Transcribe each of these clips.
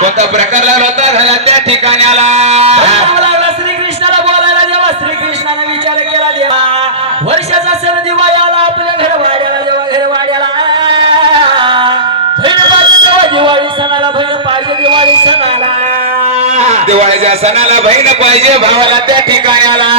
कोणता प्रकार लागला होता झाला त्या ठिकाण्याला श्रीकृष्णाला बोलायला जेव्हा श्रीकृष्णाने विचार केला देवा वर्षाचा सण दिवाळीला आपल्या घरवाड्याला जेव्हा घरवाड्याला बहीण पाहिजे तेव्हा दिवाळी सणाला बहीण पाहिजे दिवाळी सणाला दिवाळीच्या सणाला बहीण पाहिजे भावाला त्या ठिकाण्याला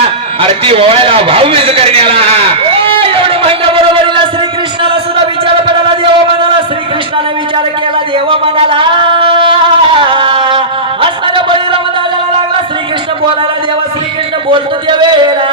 आरती ओवाळायला भाऊबीज करण्याला एवढं महिन्या बरोबरीला श्रीकृष्णाला सुद्धा विचार पडाला देवा मनाला श्रीकृष्णाने विचार केला देवा मनाला असणाऱ्या बळीराम दादाला लागला श्रीकृष्ण बोलायला देवा श्रीकृष्ण बोलतो त्या वेळेला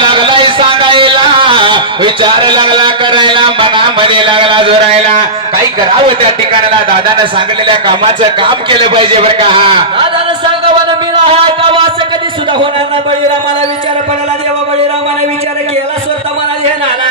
लागलाय सांगायला विचार लागला करायला मनामध्ये लागला जोरायला काही करावं त्या ठिकाणाला दादानं सांगितलेल्या कामाचं काम केलं पाहिजे बरं का दादानं सांगावं मी राहाय का असं कधी सुद्धा होणार ना बळीरामाला विचार पडायला देवा बळीरामाने विचार केला स्वतः मला घेणारा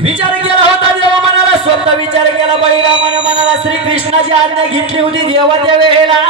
विचार केला होता देवा मनाला स्वतः विचार केला बळीरामाने मनाला श्रीकृष्णाची आज्ञा घेतली होती देवा त्या वेळेला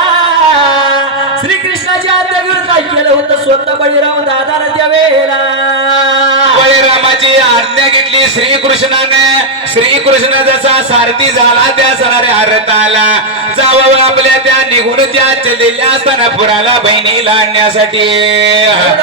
श्रीकृष्णाची आज्ञा घेऊन काय केलं होतं स्वतः बळीराम दादाला त्या वेळेला बळीरामाची आज्ञा घेतली श्रीकृष्ण जसा सारथी झाला त्या सणाऱ्या आरताला जावं आपल्या त्या निघून त्या चलेल्या असताना पुराला बहिणीला आणण्यासाठी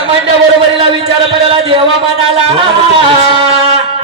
म्हणल्या बरोबरीला विचार पडायला देवा मनाला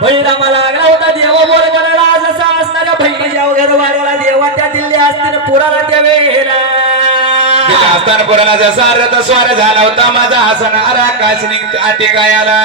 बळीरामाला लागला होता देवा बोल करायला जसा असणाऱ्या बहिणीच्या घरवाड्याला देवा त्या दिल्ली असतील पुराला त्या वेळेला असताना पुराला जसा रथ स्वार झाला होता माझा हसणारा काशनी ठिकायाला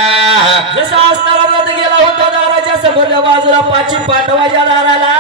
जसा असणारा रथ गेला होता दाराच्या समोरच्या बाजूला पाची पाठवाच्या दाराला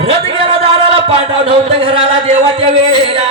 रथ गेला दाराला पाठव नव्हतं घराला देवा त्या वेळेला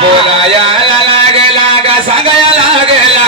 बोलायला लागला का सांगायला लागला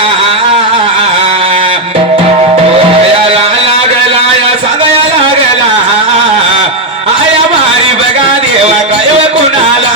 सांगायला लागला आया मारी बघा देवा काय कुणाला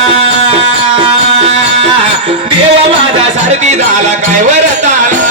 देवा माझा सारथी झाला काय वरत आला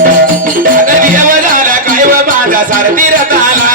देव झाला काय व माझा सारथी रथ आला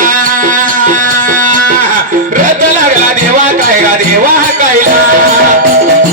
रथ लागला देवा काय गा देवा कायला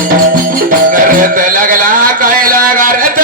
रथ लागला काय लागा रथ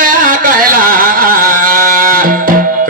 कायला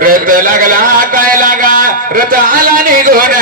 रथ लागला काय लागा रथ आला निघून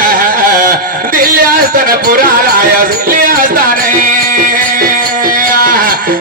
दिल्ली असताना पुराला दिल्ली असताना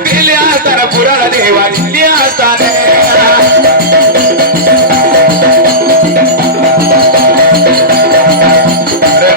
दिल्ली असताना पुराला देवा दिल्ली असताना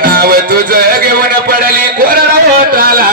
नाव तुझं घेऊन पडली कोरडा होताला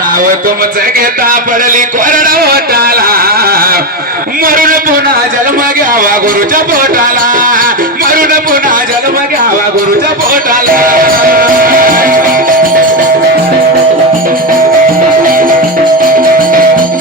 नाव तुमचं घेता पडली कोरडा होताला मरून पुन्हा जन्म घ्यावा गुरुच्या पोटाला मरून पुन्हा जन्म घ्यावा गुरुच्या पोटाला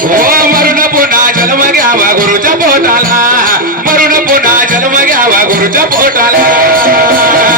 ओ मरून पुन्हा जन्म घ्यावा गुरुच्या पोटाला मरून पुन्हा जन्म घ्यावा गुरुच्या पोटाला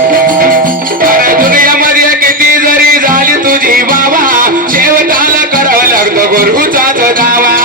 अरे दुनियामध्ये किती जरी झाली तुझी बाबा शेवटाला करावं लागतं गुरुचाच दावा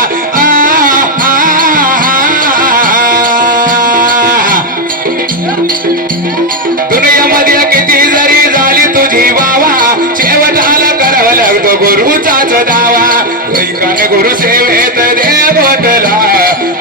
दुनियामध्ये किती जरी झाली तुझी बाबा शेवटाला करावं लागतं गुरुचाच दावा कैकाने गुरु सेवेत दे बोटला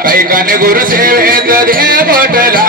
कैकाने गुरु सेवेत दे बोटला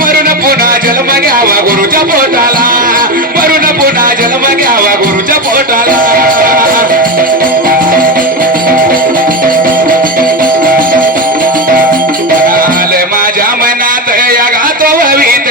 मरून पुन्हा जन्म घ्यावा गुरुच्या पोटाला मरून पुन्हा जन्म घ्यावा गुरुच्या पोटाला आले माझ्या मनात या गातो भवित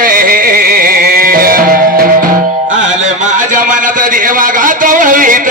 आले माझ्या मनात देवा गातो भवित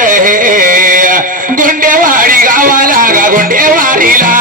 गुंडेवाडी गावाला गा गुंडेवाडीला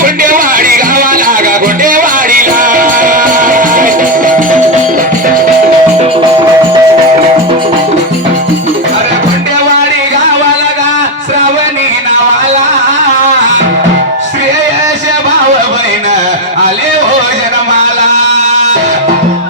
गुंडेवाडी गावाला गा गुंडेवाडीला अरे गुंडेवाडी गावाला गा श्रावणी नावाला श्रेयश भाव बहीण आले हो जन्माला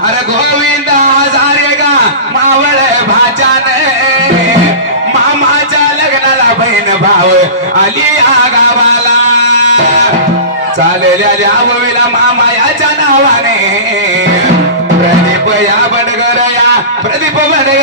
अरे गोविंद हजारे गा मावळ भाच्याने मामाच्या लग्नाला बहीण भाव आली आ गावाला चालेल भल्या द्यावविला मामायाच्या नावाने प्रदीप या बडगर या प्रदीप बडगरे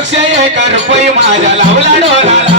101 रुपये माझ्या लावला डोलाला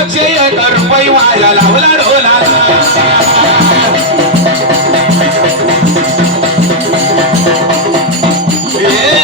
101 रुपये माझ्या लावला डोलाला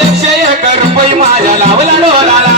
101 रुपये माझ्या लावला डोलाला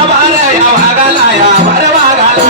आभार या वाघाला या भर वाघाला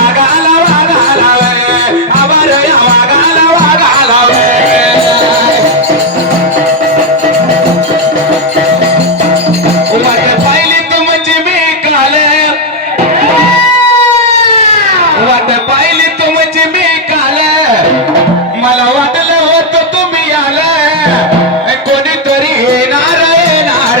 मला वाटलं होतं तुम्ही आलं कोणीतरी येणार येणार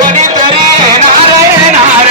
कोणीतरी येणार येणार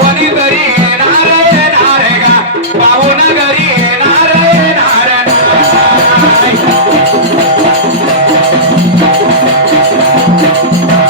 कोणीतरी येणार येणार का पाहून घरी येणार येणार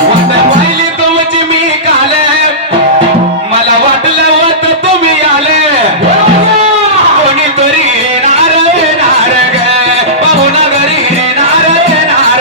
वाट पाहिली तुमची मी काल मला वाटलं होतं तुम्ही आले कोणीतरी येणार येणार पाहून घरी येणार येणार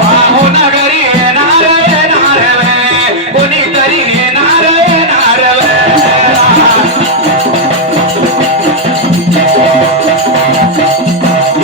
पाहून घरी येणार येणार कोणीतरी येणार येणार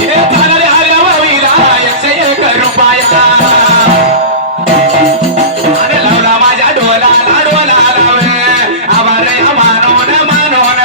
इथे चालले हऱ्या वावीला 101 रुपया अरे लावला माझ्या डोलाला डोलाला वे आभार या मानून मानून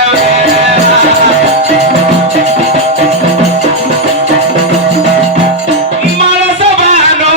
माणस भांडू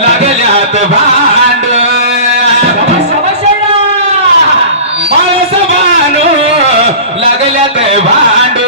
लागल्यात भांड माणस भांडू लागल्यात भांड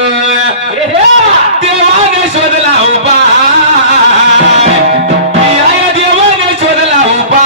देवाने शोधला उपाय या देवाने शोधला उपाय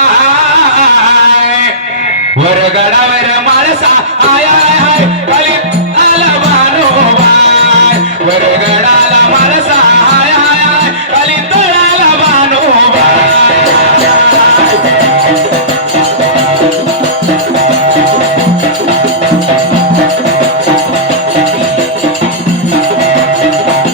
वर गडावर माणसा आय आय आय खाली आला बानोबाय वर गडाला माणसा आय आय आय खाली तळाला बानोबाय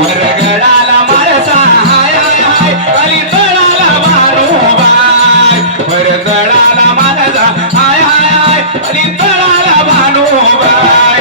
वरगडाला माणसा हाय हाय हाय खाली तळाला भानोबाय वरगडाला माणसा हाय हाय हाय खाली तळाला भानोबाय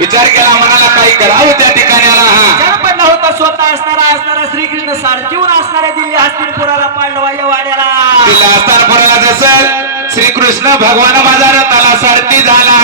विचार केला मनाला काही करावं त्या ठिकाणी आला हा जन्मला होता स्वतः असणारा श्रीकृष्ण सारखीहून असणाऱ्या दिल्ली हस्तिनापुराला पांडवा या वाड्याला दिल्ली हस्तिनापुराला जसं श्रीकृष्ण भगवान माझा रथाला सारथी झाला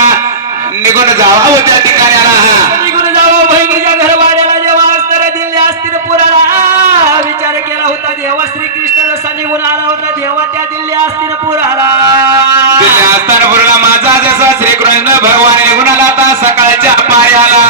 निघून जावा त्या ठिकाणी आला हा निघून जावं बहिणीच्या घरवाड्याला जेव्हा असणाऱ्या दिल्ली हस्तिनापुराला विचार केला होता देवा श्रीकृष्ण जसा निघून आला होता देवा त्या दिल्ली हस्तिनापुराला दिल्ली हस्तिनापुराला माझा जसा श्रीकृष्ण भगवान निघून आला आता सकाळच्या पाऱ्याला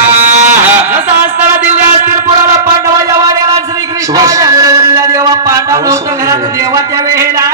जसा असताना दिल्ली हस्तिनापुराला पांडवाच्या वाड्याला श्रीकृष्णाच्या बरोबरीला देवा पांडव नव्हतं घरात देवा त्या वेळेला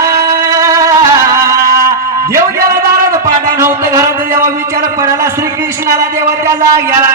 देव गेला दारात पांडव नव्हतं घरात देवा विचार पडाला श्रीकृष्णाला देवा त्या जाग्याला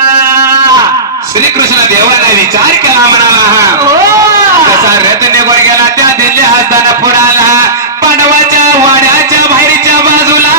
श्रीकृष्ण देवाने विचार केला म्हणाला हा हो जसा रथ निघून गेला त्या दिल्ली हस्तिनापुराला पांडवाच्या वाड्याच्या बाहेरच्या बाजूला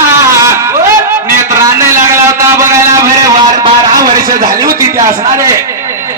नेत्रांना लागला होता बघायला भरे 12 वर्ष झाली होती ते असणारे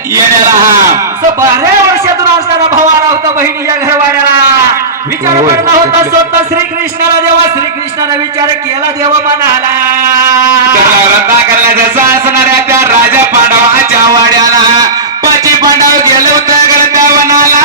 येण्याला हा 12 वर्षातून असणारा भाऊ आला होता बहिणीच्या घरवाड्याला विचार पडला होता स्वतः श्रीकृष्णाला देवा श्रीकृष्णाने विचार केला देवा म्हणाला त्याला रथा करला जसा असणाऱ्या त्या राजा पांडवाच्या वाड्याला 5 पांडव गेले होते त्या वनाला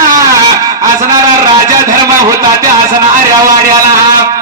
असणारा राजा धर्म होता त्या असणाऱ्या वाड्याला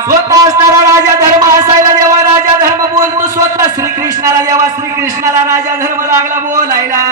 स्वतः असणारा राजा धर्म असायला देवा राजा धर्म बोलतो स्वतः श्रीकृष्णाला देवा श्रीकृष्णाला राजा धर्म लागला बोलायला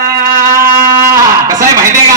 कसं आहे माहितीये का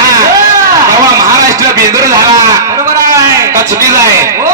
तेव्हा महाराष्ट्र बेंदूर झाला बरोबर आहे का चुकीचा आहे हो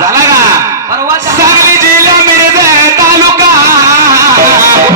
झाला का परवा सांगली जिल्हा मिरज तालुका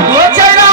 हो चला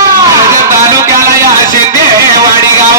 तालुक्याला या शेते वाडी गाव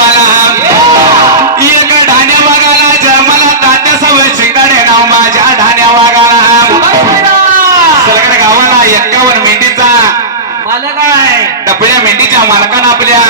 मालकानं आपल्या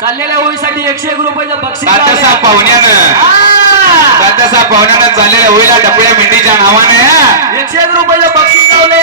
चाललेल्या होळीसाठी 101 रुपयाचं बक्षीस तात्यासा लावलंय. पाहुण्यानं हा! तात्यासा पाहुण्यानं चाललेल्या होळीला डपळ्या मेंढीच्या नावाने 101 रुपयाचं बक्षीस लावलंय.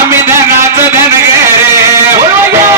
आम्ही धनाचं धन घे रे, बोलवा घ्या.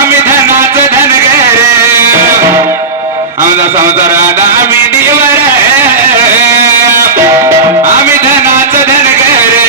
आम्ही धनाचं धन घे रे, आमचा संसार आता मेंढीवर आम्ही धनाचं धन घे रे,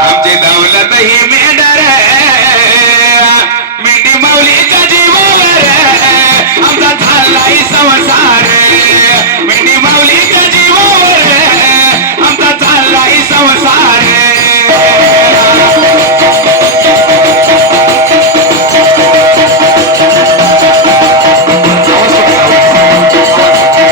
आमची दौलत ही मेंढर मेंढी माऊलीच्या जीवावर आमचा झालाय संसार, मेंढी माऊलीच्या जीवावर आमचा झालाय संसार.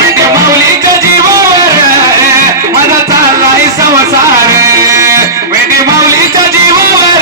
मेंढी माऊलीच्या जीवावर माझा चाललाय संसार, मेंढी माऊलीच्या जीवावर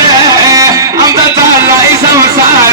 आमचा चाललाय संसार.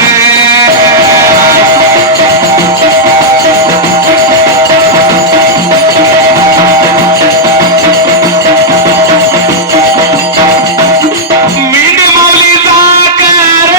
मेंढी माऊलीचा कर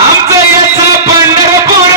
आमचं याचं पंढरपूर,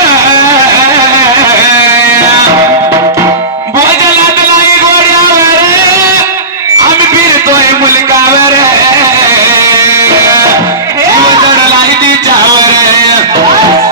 भोजनातलाय गोड्यावर आम्ही फिरतोय मुलकावर, जीव जडलाय तिच्यावर,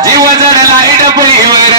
जीव जडलाय डबळीवर,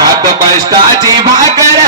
हात कष्टाची भाकर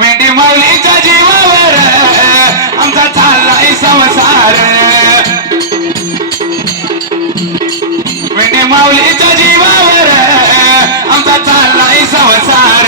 मेंढी माऊलीच्या जीवावर आमचा चाललाय संसार, मेंढी माऊलीच्या जीवावर आमचा चाललाय संसार.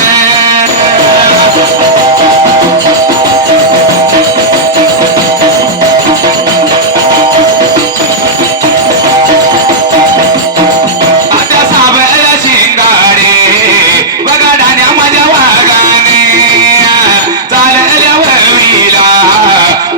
आता सावळ्या शिंगाडे बघा डाण्या माझ्या वागाने, चालल्या वळवीला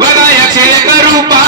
बघा 101 रुपया.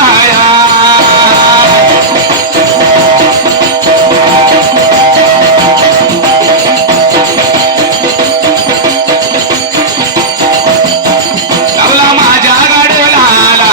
लावला माझ्या गाडवलाला,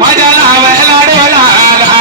माझ्या लावला डोलाला,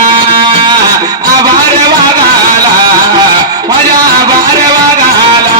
आभार वागाला, माझ्या आभार वागाला.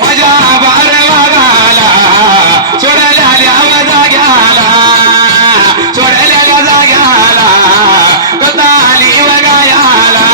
माझ्या आभार वागाला, सोडलेल्या जाग्याला, सोडलेल्या जाग्याला कथा आली वगायाला.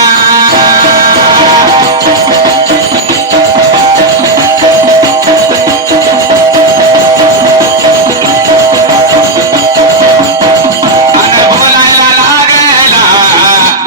अन बोलायला लागला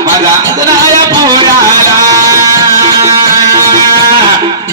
माझा अजनाया पुराला,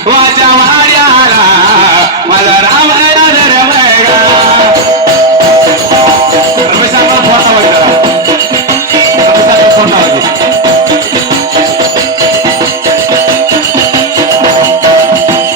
वाच्या वाड्याला माझा रामायणा धर्मगा. रमेशांना फोन लावायचा, रमेशांना फोन लावायचे.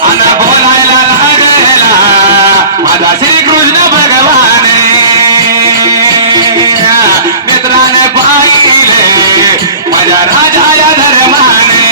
अन बोलायला लागला माझा श्रीकृष्ण भगवान, मित्राने पाहिले माझ्या राजाया धर्माने.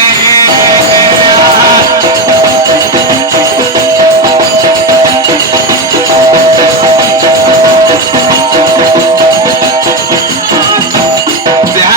त्या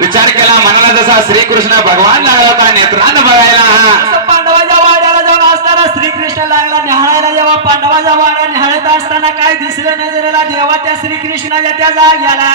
विचार केला मनाला जसा श्रीकृष्ण भगवान लागला होता नेत्रानं बघायला, असं पांडवाच्या वाड्याला जाऊन असताना श्रीकृष्ण लागला निहाळायला. जेव्हा पांडवाच्या वाड्या निहाळत असताना काय दिसलं नजरेला, देवा त्या श्रीकृष्णाच्या त्या जाग्याला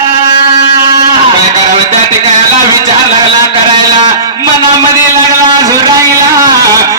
काय करावं त्या ठिकाणाला विचार लागला करायला, मनामध्ये लागला झुरायला.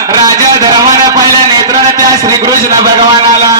राजा धर्मानं पहिल्या नेत्रानं त्या श्रीकृष्ण भगवानाला,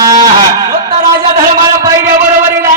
फक्त राजा धर्माला पहिले बरोबरीला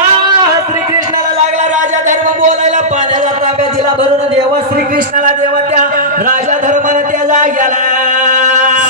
श्रीकृष्णाला लागला राजा धर्म बोलायला. पाण्याचा ताब्या दिला भरून देवा श्रीकृष्णाला, देवा त्या राजा धर्माने त्या जाग्याला.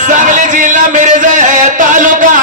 सांगली जिल्हा मिरज तालुका,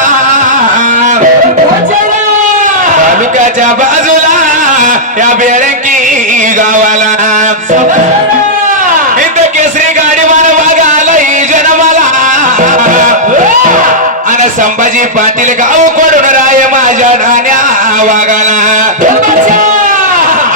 तालुक्याच्या बाजूला या बेळंकी गावाला इथं केसरी गाडीवान बघाला जन्माला. आणि संभाजी पाटील गाव कडून राय माझ्या ठाण्या वागाला.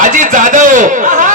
अजित जाधव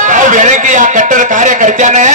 गाव बेळंकी या कट्टर कार्यकर्त्याने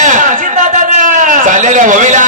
चाललेल्या भवीला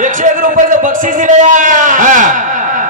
101 रुपयाचं बक्षीस दिलं हा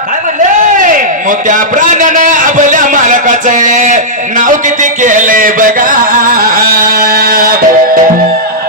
काय म्हणले मोठ्या प्राण्यानं आपल्या मालकाचं नाव किती केले बघा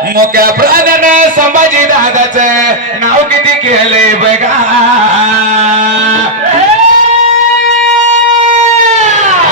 मोठ्या प्राण्यानं संभाजी दादाचं नाव किती केले बघा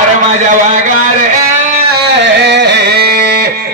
अरे माझ्या वागा रे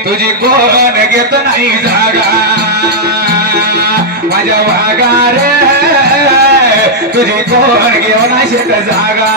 तुझी कोण घेत नाही जागा माझ्या वागा रे तुझी कोण घेऊन शेत जागा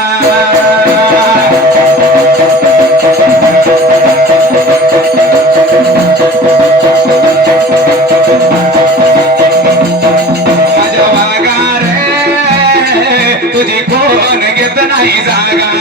माझ्या वागा रे तुझी कोण घेत नाही जागा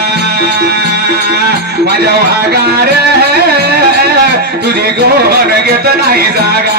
माझ्या वागा रे तुझी कोण घेत नाही जागा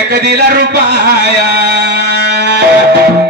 एक दिला रुपया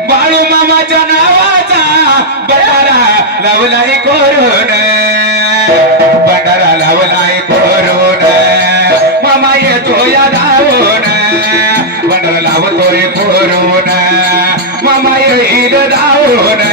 बाळू मामाच्या नावाचा बंडारा लावलाय कोरोन बंडारा लावलाय कोरोन मामा येतो या धावून बंडारा लावतोय कोरोन मामा येईल धावून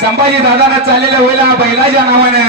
संभाजी दादाला चाललेल्या वेळेला बैलाच्या नावाने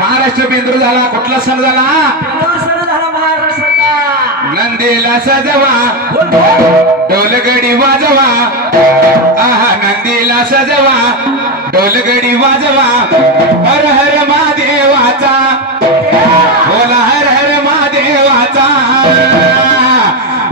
महाराष्ट्र बेंद्रू झाला कुठला सण झाला नंदीला सजवा ढोलगडी वाजवा आहा नंदीला सजवा ढोलगडी वाजवा हर हर महादेवाचा बोला हर हर महादेवाचा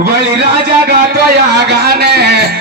बळीराजा गातो या गाणे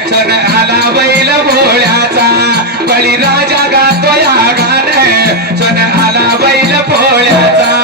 सण आला बैल भोळ्याचा बळीराजा गातो या गाणे सण आला बैल भोळ्याचा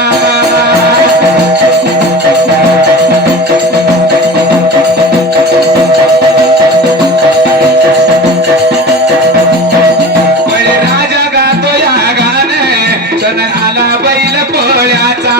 बळीराजा गातो या गाणे सण आला बैल भोळ्याचा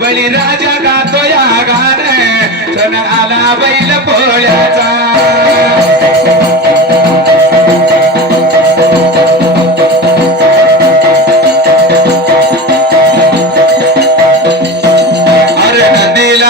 बळीराजा गातो या गाणे सण आला बैल भोळ्याचा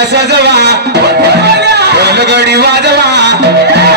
सजवा ढोलगडी वाजवा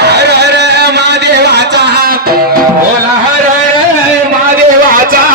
हर हर महादेवाचा बोला हर हर महादेवाचा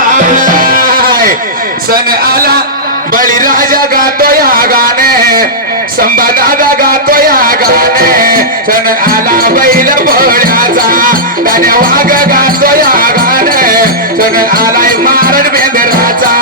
सण आला बळीराजा गातो या गाणे संभा दादा गातो या गाणे सण आला बैल भोळ्याचा त्याने वाघ गातो या गाणे सण आलाय मारण बेंदराचा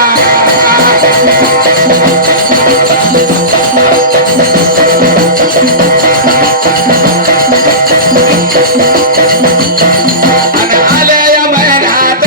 आलय महिन्यात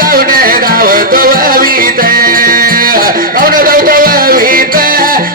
गावने धावतो ववीत गावने धावतो ववीत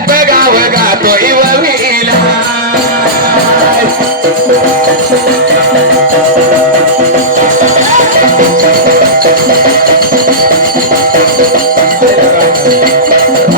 बगाव गातो ववीला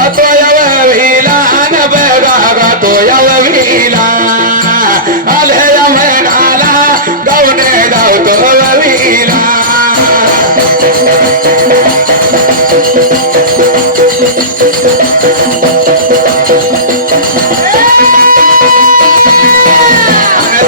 ववीला न बगा गातो ववीला आलय महिन्याला गावने धावतो ववीला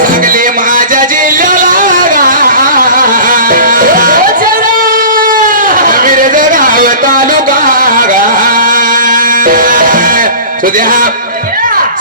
सांगली माझ्या जिल्ह्याला मिरजगाव तालुका सुद्या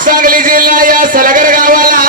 सांगली जिल्हा या सलगर गावाला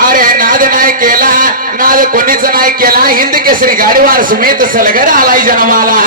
अरे नाद नाही केला नाद कोणीच नाही केला हिंद केसरी गाडीवार समेत सलगर आलाय जन्माला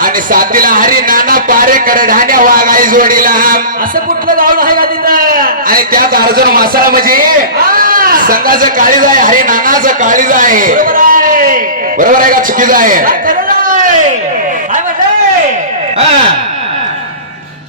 आणि साथीला हरी नाना पारेकर ढाण्या वागाय जोडीला असं कुठलं गाव आहे का तिथं आणि त्यात अर्जुन मासाळ म्हणजे संघाचं काळीज आहे हरी नानाचं काळीज आहे बरोबर आहे का चुकीचं आहे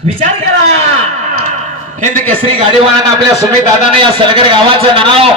विचार करा हिंद केसरी गाडीवान आपल्या सुमित दादाने या सलगर गावाचं नाव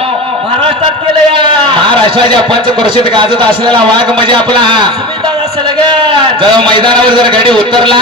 महाराष्ट्र हातात केलं या महाराष्ट्राच्या पंचक्रोशीत गाजत असलेला वाघ म्हणजे आपला सुमिता सलगर जेव्हा मैदानावर जर गडी उतरला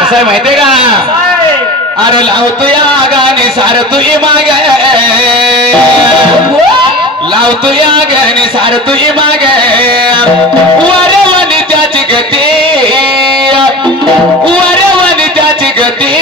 कसं आहे माहितीये का अरे लावतो या गाणे सार तुही मागे लावतो या गाणे सार तुही मागे वारवणी त्याची गती वारवणी त्याची गती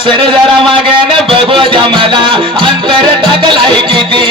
सर जरा मागेन बघू द्या मला अंतर टाकलाय किती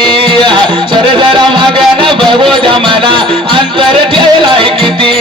सर जरा मागेन बघू द्या मला अंतर ठेवलाय किती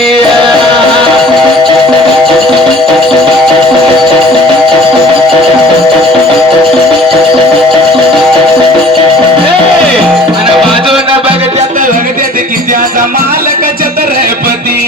मालक छत्रपती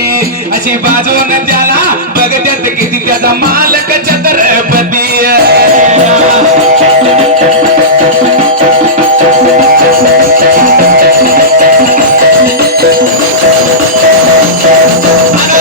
अशी बाजून त्याला बघत्यात किती त्याचा मालक छत्रपती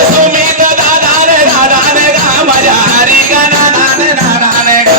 सुमित दादा रे गा माझ्या हरी गा नाने गा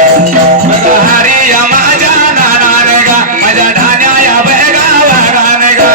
हरी या माझ्या नाने गा माझ्या ढाण्या या बेगावा गाणे गा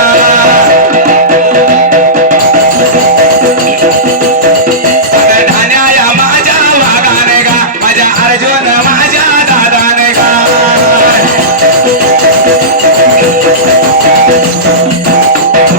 ढाण्या या माझ्या वागाने गा माझ्या अर्जुन माझ्या दादाने गा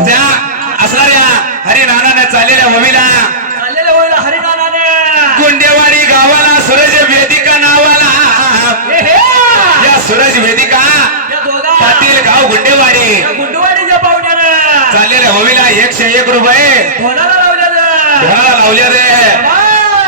त्या असणाऱ्या हरिनानाने चाललेल्या होमीला गुंडेवाडी गावाला सूरज वेदिका नावाला या सूरज वेदिका पाटील गाव गुंडेवाडी चाललेल्या होमीला 101 रुपये कोणाला लावले रे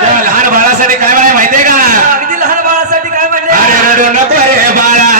त्या लहान बाळासाठी काय म्हणाय माहितीये का अगदी लहान बाळासाठी काय म्हणले अरे रडू नको रे बाळा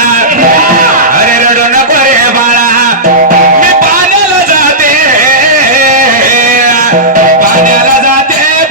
अरे रडू नको रे बाळा मी पाण्याला जाते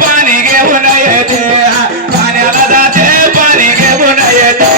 पाणी घेऊन येते पाण्याला जाते पाणी घेऊन येते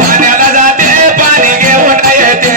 पाण्याला जाते पाणी घेऊन येते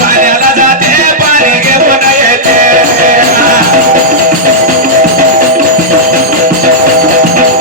पाण्याला जाते पाणी घेऊन येते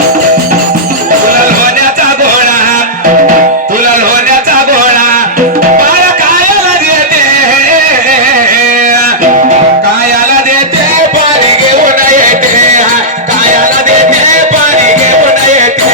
तुला लोण्याचा घोडा तुला लोण्याचा घोडा बाळ कायाला देते कायाला देते पाणी घेऊन येते कायाला देते पाणी घेऊन येते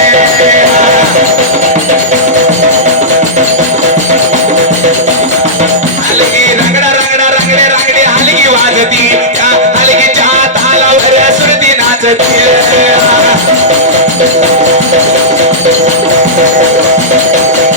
हलगी रंगडा रंगडा रंगडे रंगडे हलगी वाजती त्या हलगीच्या तालावर सुरती नाचती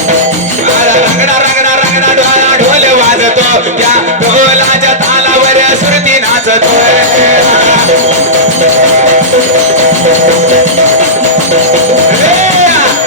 रंगडा रंगडा रंगडा ढोला ढोल वाजतो त्या ढोलाच्या तालावर सुरती नाचतो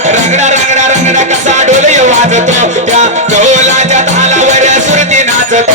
रंगडा रंगडा रंगडा कसा ढोल वाजतो त्या ढोलाच्या तालावर सुरती नाचतो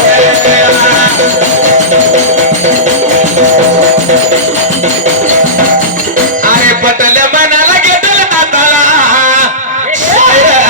अरे पटल मनाला घेतल नाताला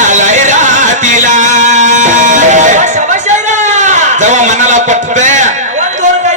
आलाय रातीला जेव्हा मनाला पटतंय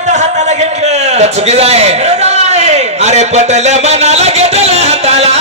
हाताला घेतलं तर चुकीचं आहे अरे पटल मनाला घेतल हाताला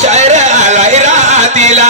शायर आलाय रातीला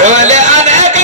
ढोल अनेक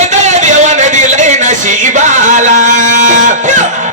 देवन दिलंय नशिबाला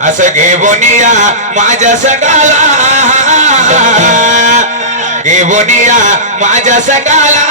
असं घे बोनिया माझ्या सकाला घे बोनिया माझ्या सकाला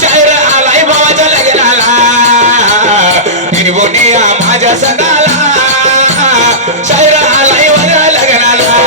शायर आलाय भावाच्या लग्नाला घे बोनिया माझ्या सकाला शायर आलाय माझ्या लग्नाला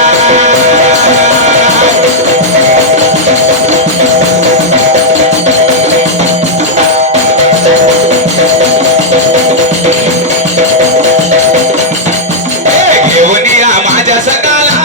घेऊन या माझ्या सकाला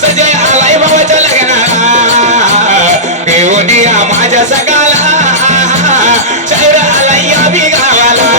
सजय आलाय भावाच्या लग्नाला घेऊन या माझ्या सकाला शायर आलाय या बी गावाला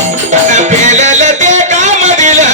पेलेलं ते काम दिलं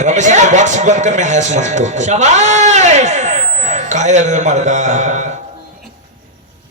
रमेश बॉक्स माईक बंद कर मी हायस म्हणतो शाबास काय रे मर्दा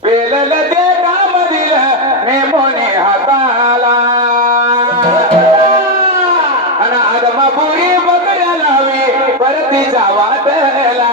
पेलल ते काम दिलं मी मोने हाताला आणि आदमापुरी बकऱ्या लावे परतीच्या वाटला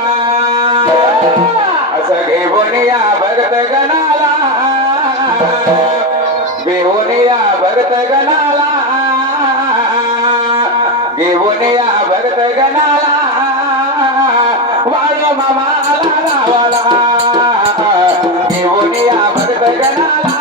असं घेऊन या भगत गणाला घेऊन या भगत गणाला घेऊन या भगत गणाला वाय मामाला गावाला घेऊन या भगत गणाला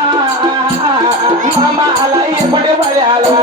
मामाला इकडे बळ्याला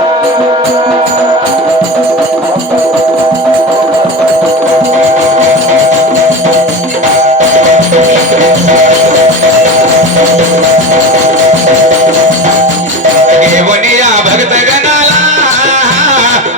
घेऊन या भगत गणाला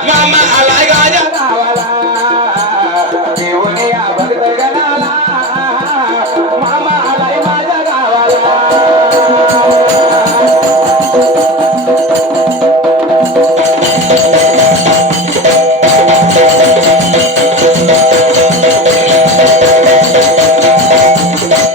मामा आलाय गाजा गावाला घेऊन या भगत गणाला मामा आलाय माझ्या गावाला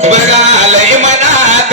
बघालय मनात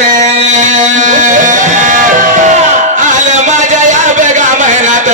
आलं माझ्या या बेगा महिन्यात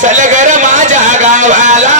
सलगर माझ्या गावाला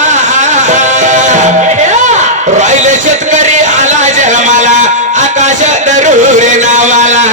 राहिले शेतकरी आला जन्माला आकाश दरुरे नावाला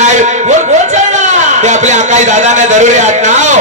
ते आपल्या आकाश दादाने दरुरे आत नाव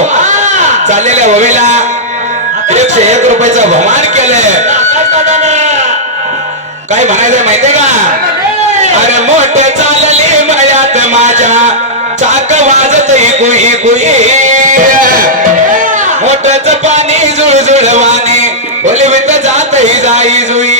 चाललेल्या हवेला 101 रुपयाचं बहुमान केलंय काय म्हणायचं माहितीये का अरे मोठे चालले मळ्यात माझ्या चाक वाजत कुई कुई मोठच पाणी जुळजुळवाने बोलवीत जात जाई जुई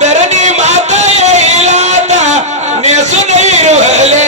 धरणी माता येईल आता नेसून रोहले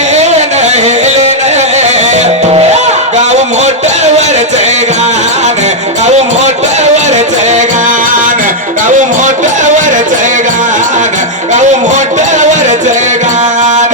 गाव मोठ्यावरचे गाण गाव मोठ्यावरचे गाण गाव मोठ्यावरचे गाण गाव मोठ्यावरचे गाण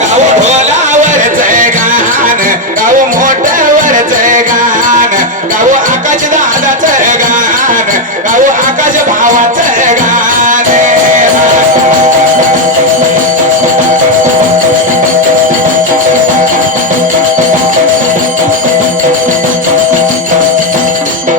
गाव ढोलावरचे गाण गाव मोठ्यावरचे गाण गाव आकाश दादाचे गाण गाव आकाश भावाचे गाण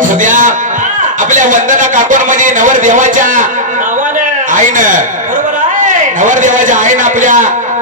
सध्या आपल्या वंदना काकोंमध्ये नवरदेवाच्या आईनं बरोबर आहे नवरदेवाच्या आईनं आपल्या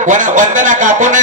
वंदना काकून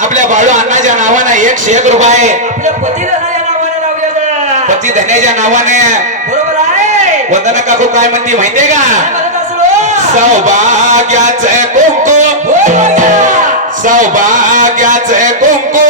आपल्या बाळू अण्णाच्या नावानं 101 रुपये आपल्या पतीला नावाने लावलेलं पती धन्याच्या नावाने बरोबर आहे वंदना काकू काय म्हणते माहितीये का काय म्हणत असलो सौभाग्याचे कुंकू सौभाग्याचे कुंकू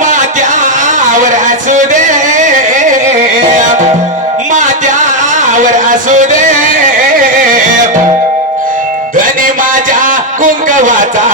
मात्यावर असू दे मात्यावर असू दे धनी माझ्या कुंकवाचा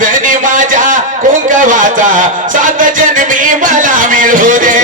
धनी माझ्या कुंकवाचा 7 जन्मी मला मिळू दे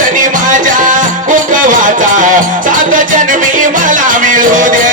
धनी माझ्या कुंकवाचा 7 जन्मी मला मिळू दे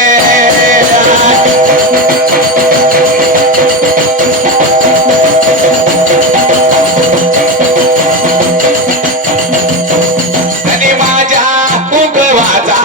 धनी माझ्या कुंकवाचा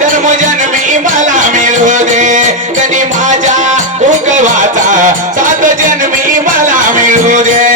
जन्मजन्मी मला मिळू दे धनी माझ्या कुंकवाचा 7 जन्मी मला मिळू दे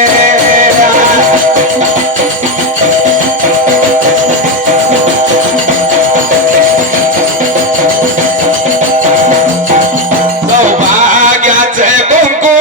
सौभाग्याचे कुंकू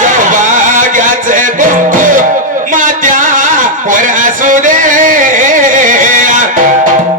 सौभाग्याचे कुंकू मात्यावर असू दे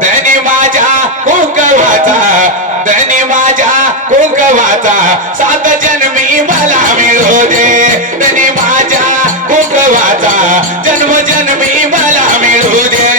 धनी माझ्या कुंकवाचा धनी माझ्या कुंकवाचा 7 जन्मी मला मिळू दे धनी माझ्या कुंकवाचा जन्मजन्मी मला मिळू दे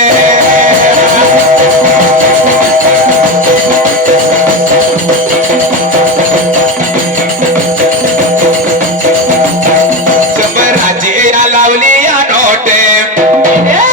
शंभराची या लावली या नोटे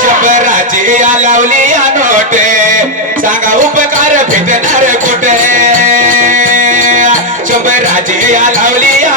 शंभराची या लावली या नोटे सांगा उपकार भेटणार कुठे शंभराची या लावली या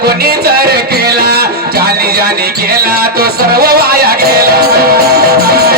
कोणी चर केला ज्याने ज्याने केला तो सर्व वाया गेला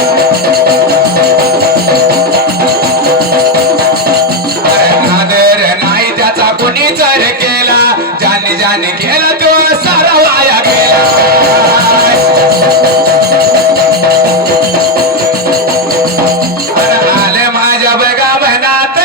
आदर नाही त्याचा कोणी चर केला ज्याने ज्याने केला तो सर्व वाया गेला आले माझ्या बघा मनात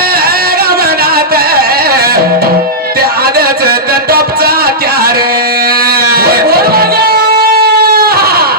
ते आदच टॉपचा त्यार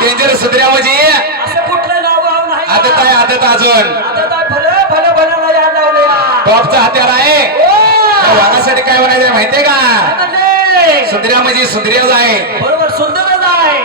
डेंजर सुधऱ्या म्हणजे असं कुठलं नाव नाही आदत आहे आदत अजून भले भले भले याद लावले टॉपचा हत्यार आहे त्या वाघासाठी काय म्हणायचं माहितीये का सुंदर्या म्हणजे सुंदर्याच आहे बरोबर सुंदरच आहे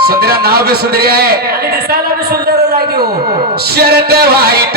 सुंदर्या नाव बी सुंदरी आहे आणि दिसायला बी सुंदरच आहे देऊ शर्ट वाईट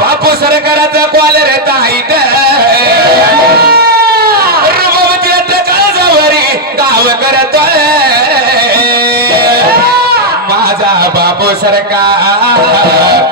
बापू सरकाराचा कॉलर ताईट गाव करतोय माझा बापू सरकार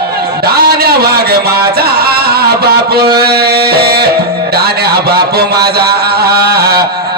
दान्या वाघ माझा बापू दान्या बापू माझा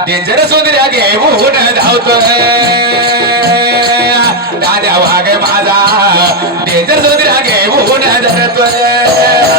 डेंजर सुंदर्या घेऊन धावतोय दान्या वाघ माझा डेंजर सुंदर्या घेऊन धरतोय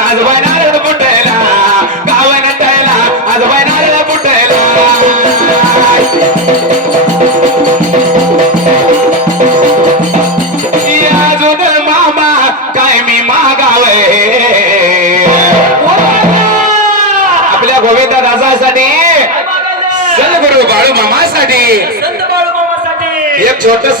एक छोटस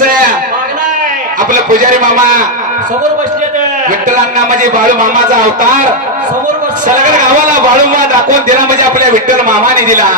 आपलं पुजारी मामा समोर बसले विठ्ठलांना म्हणजे बाळू मामाचा अवतार समोर सलगर गावाला बाळू मामा दाखवून दिला म्हणजे आपल्या विठ्ठल मामाने दिला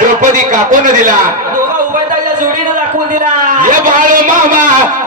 द्रौपदी काकून दिला दोघा उभयताच्या जोडीने दाखवून दिला हे बाळू मामा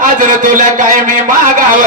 अजून तुला काय मी मागाव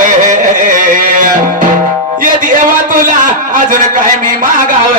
ये देवा तुला अजून काय मी मागाव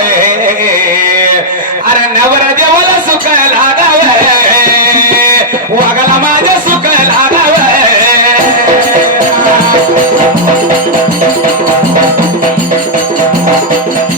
अरे नवर देवाला सुख लागाव वागाला माझ्या सुख लागाव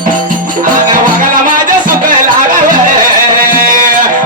वागाला माझ्या सुख लागाव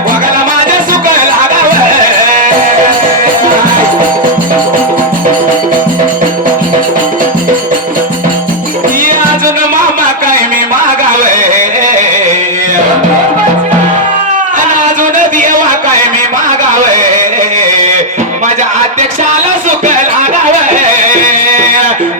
वागाला माझ्या सुख लागाव अजून मामा काय मी मागाव अजून देवा काय मी मागाव माझ्या अध्यक्षाला सुख लागाव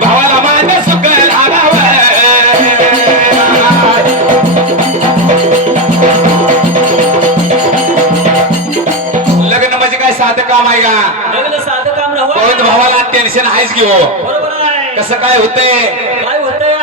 भावाला माझ्या सुख लागाव लग्न म्हणजे काय साधं काम आहे का लग्न साधं काम गोविंद भावाला टेन्शन आहेच की हो बरोबर आहे कसं काय होतंय काय होतंय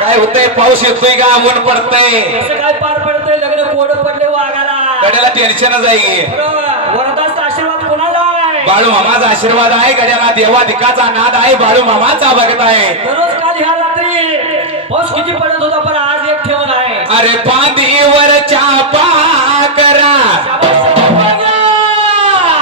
काय होतंय पाऊस येतोय का ऊन पडतंय कसं काय पार पडतंय लग्न कोड पडले वाघाला गड्याला टेन्शनच आहे वरदाचा आशीर्वाद कोणाला आहे बाळू मामाचा आशीर्वाद आहे गड्याला देवाधिकाचा नाद आहे बाळू मामाचा भगत आहे दररोज काल ह्या रात्री पाऊस किती पडत होता पण आज एक ठेवून आहे अरे पांदीवर चापा करा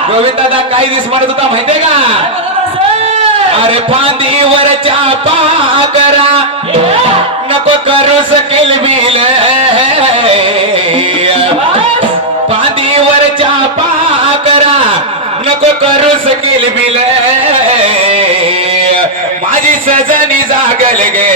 गोविंद दादा काही दिवस म्हणत होता माहितीये का अरे फांदीवर चापा करा नको करू सकेल बिल फांदीवर चापा करा नको करू सकेल बिल माझी सजनी जागल गे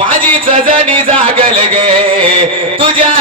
माझी सजनी जागल गे तुझ्या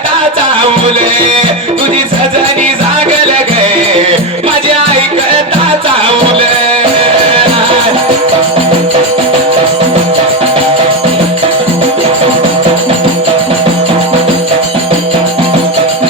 ऐकता चावले तुझी सजनी जागल गे माझी ऐकता चावले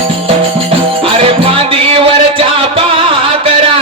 अरे बांधीवरच्या पाकरा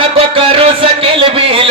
नको करू सकील बिल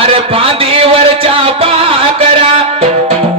अरे बांधीवरच्या पाकरा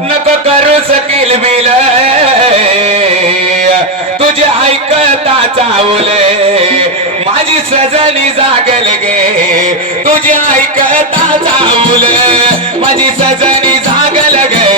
नको करू सकील बिल तुझे ऐकता चावले माझी सजनी जागल गे तुझे ऐकता चावले माझी सजनी जागल गे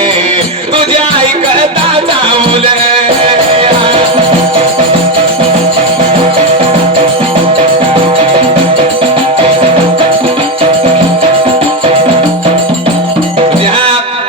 तुझे ऐकता चावले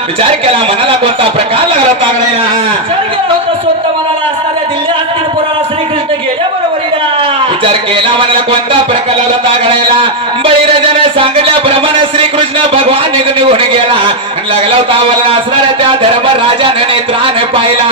विचार केला मनाला कोणता प्रकार लागला तागडायला विचार केला होता स्वतः मनाला असणाऱ्या दिल्ली हस्तिनापुराला श्रीकृष्ण गेल्या बरोबरीला विचार केला मनाला कोणता प्रकार लागला तागडायला बळीराजाने सांगितल्याप्रमाणे श्रीकृष्ण भगवान निघून गेला आणि लागला होता वरला असणाऱ्या त्या धर्म राजाने नेत्राने पाहिला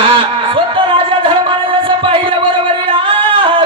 स्वतः राजा धर्माला जसं पाहिलं बरोबरीला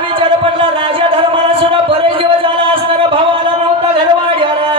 विचार पडला राजा धर्माला सुद्धा बरेच दिवस झाला असणारा भावाला नव्हता घरवाड्याला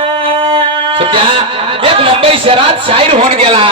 सध्या एक मुंबई शहरात शाहीर होऊन गेला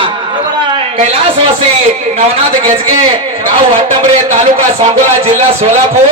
कैलासवासी नवनाथ गेजगे गाव वाटंबरे तालुका सांगोला जिल्हा सोलापूर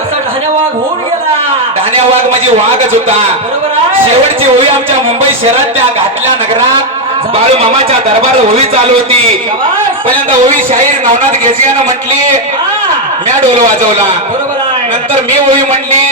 असा ढाण्यावाग होऊन गेला ढाण्या वाघ म्हणजे वाघच होता बरोबर आहे शेवटची होळी आमच्या मुंबई शहरात त्या घाटल्या नगरात बाळू मामाच्या दरबारात होळी चालू होती शाबास. पहिल्यांदा होळी शाहीर नवनाथ गेजग्यानं म्हटली हा, म्या ढोल वाजवला बरोबर आहे नंतर मी होळी म्हणली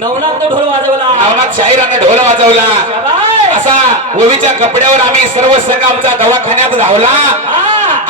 नवनाथ ढोल वाजवला नवनाथ शाहीराने ढोल वाजवला शाबास. असा ओवीच्या कपड्यावर आम्ही सर्व संघ आमचा दवाखान्यात धावला हा,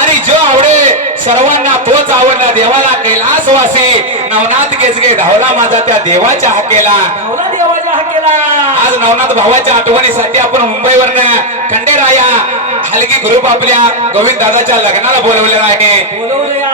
आणि जो आवडे सर्वांना तोच आवडला देवाला कैलासवासी नवनाथ गेजगे धावला माझा त्या देवाच्या हाकेला धावला देवाच्या हाकेला आज नवनाथ भावाच्या आठवणीसाठी आपण मुंबईवरनं खंडेराया हलगी ग्रुप आपल्या गोविंद दादाच्या लग्नाला बोलवलेला आहे बोलवलंया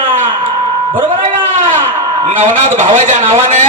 बरोबर आहे का नवनाथ भावाच्या नावाने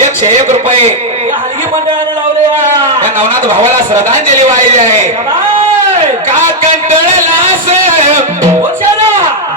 101 रुपये या हलगी मंडळाने लावलंया या नवनाथ भावाला श्रद्धांजली वाहिली आहे शाबास. का कंटाळलास बोलशाला.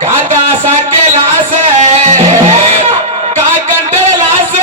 घाता असा केलास का कंटाळलास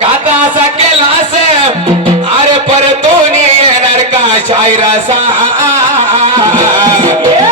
घाता असा केलास अरे परतून येणार का शायरासा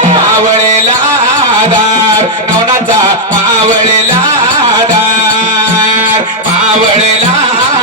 मावळेला आधार नवनाचा मावळेला आधार मावळेला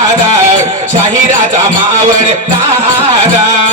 आधार शाहिराचा मावळेला आधार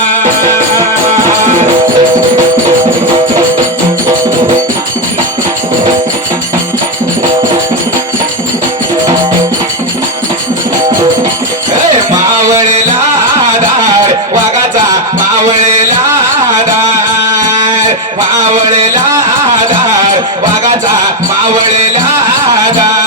मावळेला आधार वाघाचा मावळेला आधार मावळेला आधार वाघाचा मावळेला आधार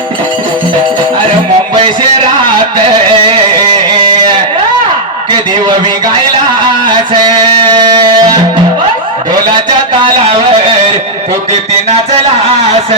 अरे मुंबई शहरात कधी ववी गायलास ढोलाच्या तालावर तू किती नाचलास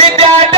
कित्यात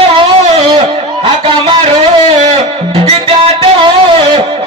हाका मारू कित्यात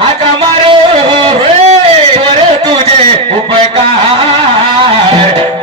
हाका मारू वर तुझे उपकार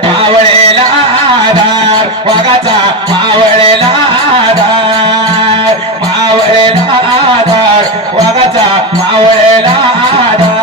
मावळेला आधार वाघाचा मावळेला आधार मावळेला आधार वाघाचा मावळेला आधार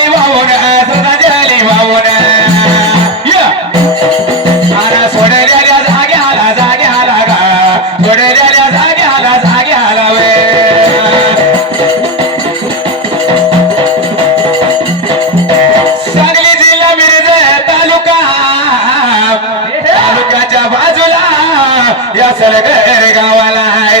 सलगर गावाला आहे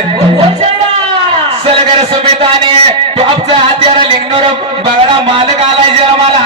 सलगर समेताने टॉपचा हत्यार लिंगनोर बगडा मालक आलाय जरा मला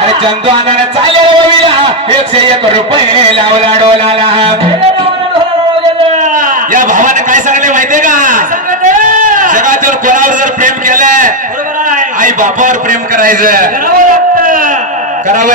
अरे चंदू आणाने चालले रवीला 101 रुपये लावला डोलाला या भावाने काय सांगले माहितीये का बापावर प्रेम करायचं करावं लागतं करावं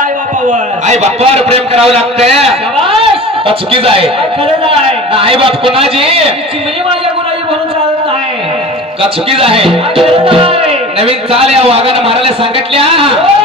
आई बापावर आई बापावर प्रेम करावं लागतंय शाबास का चुकीच आहे खरंच आहे आई बाप कोणाची चिमणी माझ्या गुणाची म्हणून चालत नाही का चुकीच आहे खरंच आहे नवीन चाल या वाघानं मारायला सांगितल्या हो.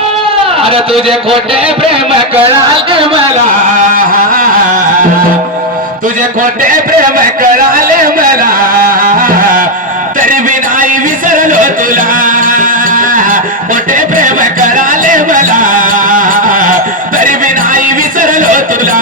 अरे तुझे खोटे प्रेम कळाले मला तुझे खोटे प्रेम कळाले मला तरी बी नाही विसरलो तुला खोटे प्रेम कळाले मला तरी बी नाही विसरलो तुला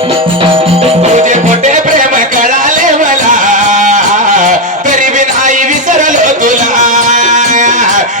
तुझे खोटे प्रेम कळाले मला तरी बी नाही विसरलो तुला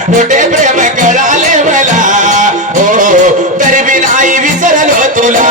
खोटे प्रेम कळाले मला हो तरी बी नाही विसरलो तुला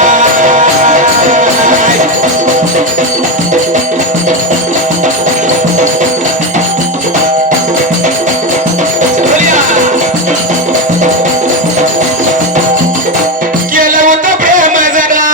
केलं होतं प्रेम जरा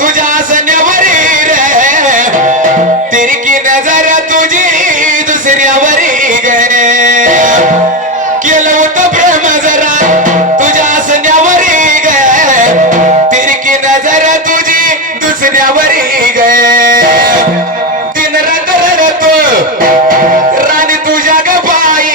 तुझ्या सण्यावरी रे तिरकी नजर तुझी दुसऱ्यावरी गे केलं होतं प्रेम जरा तुझ्या सण्यावरी गे तिरकी नजर तुझी दुसऱ्यावरी गे दिन रात रडतो राणी तुझ्या गपाई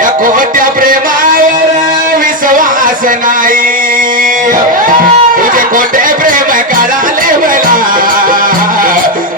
या खोट्या प्रेमावर विश्वास नाही तुझे खोटे प्रेम कळाले मला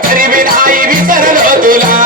तरी बी नाही विसरलो तुला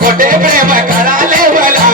खोटे प्रेम कळाले मला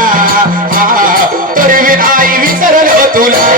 तरी बी नाही विसरलो तुला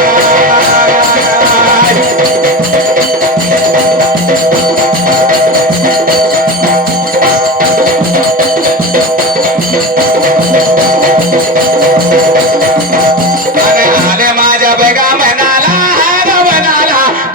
आले माझ्या बघा म्हणाला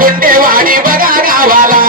गुंडेवाडी बघा गावाला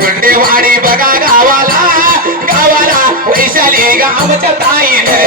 गुंडेवाडी बघा गावाला वैशाली गावच्या ताईने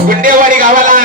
गुंडेवाडी गावाला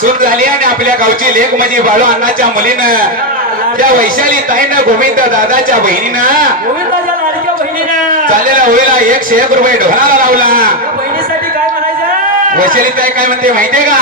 सून झाली आणि आपल्या गावची लेख म्हणजे बाळू अण्णाच्या मुलीनं त्या वैशाली ताईनं गोविंद दादाच्या बहिणीनं गोविंदाच्या लाडक्या बहिणीनं चालेला होईला 101 रुपये ढोलाला लावला या बहिणीसाठी काय म्हणायचं वैशाली ताई काय म्हणते माहितीये का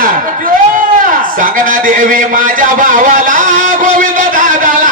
सांग ना देवी माझ्या भावाला गोविंद दादाला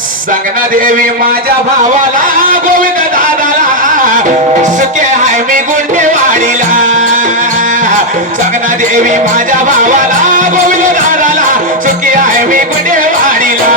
सांग ना देवी माझ्या भावाला गोविंद दादाला सुखे हाय मी गुंडेवाडीला सांग ना देवी माझ्या भावाला गोविंद दादाला सुखी आहे मी गुंडेवाडीला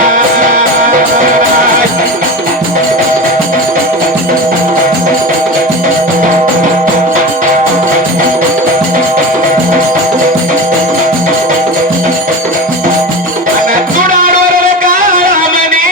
चुडाडवर काळामणी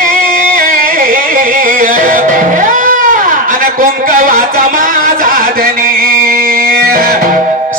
अन कुंकवाचा माझा धनी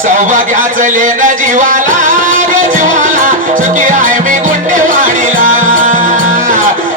सौभाग्याचं लेन जीवाला ग जीवाला सुखी आहे मी गुंडेवाडीला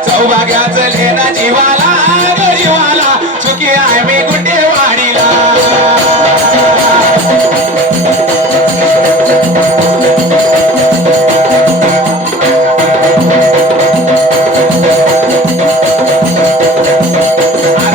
सौभाग्याचं लेन जीवाला ग जीवाला सुखी आहे मी गुंडेवाडीला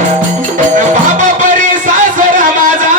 बाबा परी सासरा माझा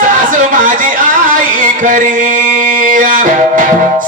सासू माझी आई खरी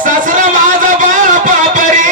सासरा माझा बापा परी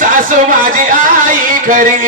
सासू माझी आई खरी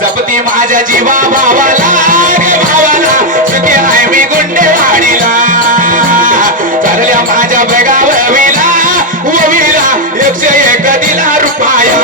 जपती माझ्या जीवा भावाला गे भावाला सुखी आहे मी गुंडेवाडीला चालल्या माझ्या बगाववीला ववीला 101 दिला रुपया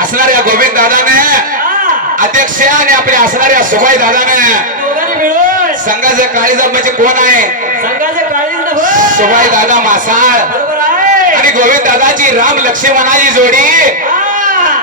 असणाऱ्या गोविंद दादाने अध्यक्ष आणि आपल्या असणाऱ्या सुभाई दादाने दोघांनी मिळून संघाचं काळीजात म्हणजे कोण आहे संघाचे काळीज नव्हे सुभाई दादा मासाळ बरोबर आहे आणि गोविंद दादाची राम लक्ष्मणाची जोडी हा,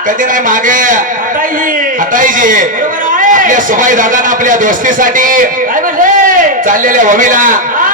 कधी नाही मागे हटाई. हटायची. बरोबर आहे आपल्या सुभाई दादांना आपल्या दोस्तीसाठी काय म्हणले चाललेल्या भूमीला हा,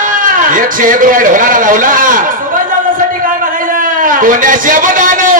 101 रुपये ढोलाला लावला. सुभाष दादासाठी काय म्हणायचं कोणाच्या बुधाने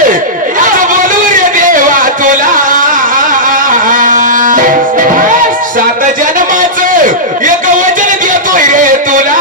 आज बोलू रे देवा तुला, सात जन्माचं एक वचन देतोय रे तुला.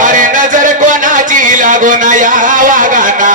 अरे नजर कोणाची लागून या वागाना,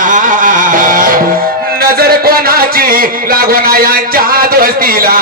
नजर कोणाची लागून यांच्या दोस्तीला,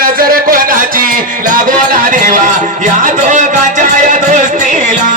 नजर कोणाची लागून देवा या दोघांच्या या दोस्तीला,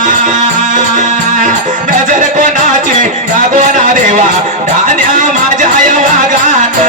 नजर कोणाची लागून देवा धान्या माझ्या या वागाना.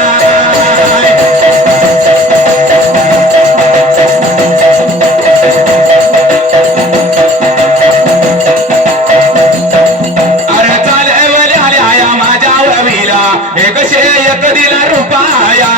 अरे चालवल्या या माझ्या ववीला 101 दिला रुपया,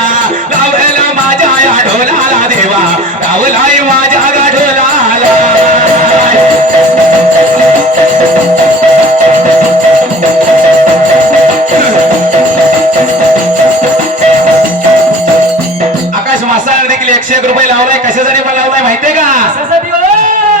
लावला माझ्या या ढोलाला देवा, लावलाय माझ्या गाढोलाला. आकाश मासाळ देखील 101 रुपये लावलाय. कशासाठी पण लावलाय माहितीये का? कशासाठी हो?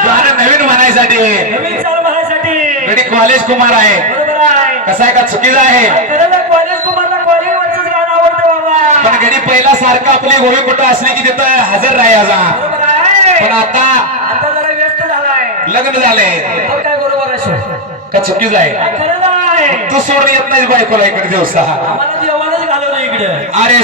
गाणं नवीन म्हणायसाठी. नवीन चालू म्हणायसाठी. गडी कॉलेज कुमार आहे. बरोबर आहे कसं आहे का चुकीचं आहे? खरं तर कॉलेज कुमारला कॉलेज वरच गाणं आवडतं बाबा. पण गडी पहिला सारखा आपली गोळी कुठं असली की तिथं हजर राहायचा. बरोबर आहे पण आता आता जरा व्यस्त झालाय. लग्न झाले तो काय बरोबर आहे का चुकीचं आहे? काय खरं आहे तू सोडून येत नाही बायकोला इकडे दिवसा. आम्हाला देवानच घालवलं इकडे. अरे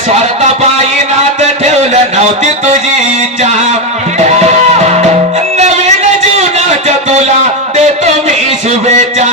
स्वार्था पायी नात ठेवलं नव्हती तुझी इच्छा, नवीन जीवनाच्या तुला देतो मी शुभेच्छा.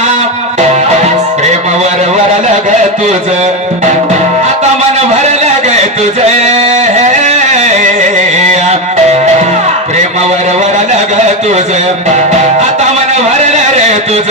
प्रेमावर वरलं ग तुझ, आता मन भरलं ग तुझ, प्रेमावर वरलं ग तुझ, आता मन भरलं रे तुझ.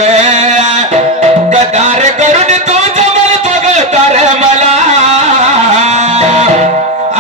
गदार करून तू जमलतो ग तार मला,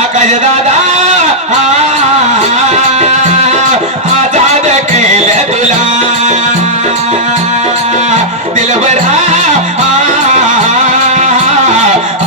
आकाश दादा आजाद केलं तुला, दिलभरा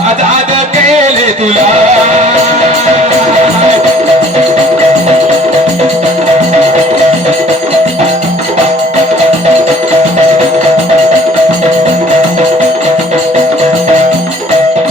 आजाद केले तुला.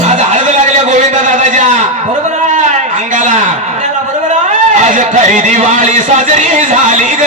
आज हळद लागल्या गोविंदा दादाच्या बरोबर आहे अंगाला. आपल्याला बरोबर आहे आज खरी दिवाळी साजरी झाली ग,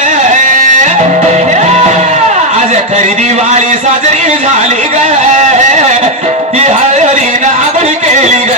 आज खरी दिवाळी साजरी झाली ग, ती हळदीनं आंघोळ केली ग,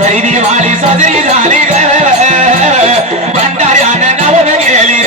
खरी दिवाळी साजरी झाली ग, भंडाऱ्यानं नावून गेली ग.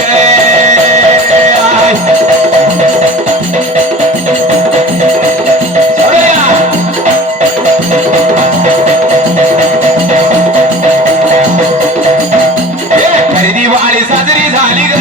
खरी दिवाळी साजरी झाली ग,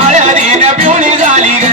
हळदीनं पिवळी झाली ग,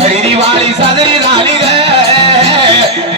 खरी दिवाळी साजरी झाली ग,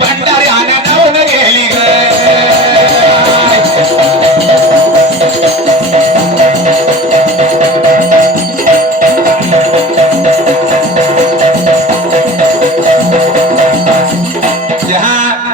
भंडाऱ्यानं नावून गेली ग.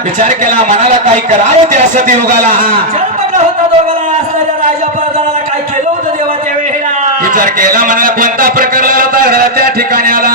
विचार केला मनाला काही करावं ते असं ते युगाला. विचार पडला होता दोघाला असणाऱ्या राजा प्रधानाला काय केलं होतं देवा त्या वेळेला. विचार केला मनाला कोणता प्रकार आला त्या ठिकाणी आला.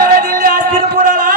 तर दिल्ली हस्तिनापुराला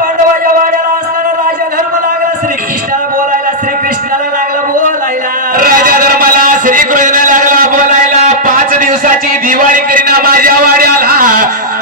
पांडवाच्या वाड्याला असणारा राजा धर्म लागला श्रीकृष्णाला बोलायला, श्रीकृष्णाला लागला बोलायला, राजा धर्माला श्रीकृष्ण लागला बोलायला. 5 दिवसाची दिवाळी करीना माझ्या वाड्याला,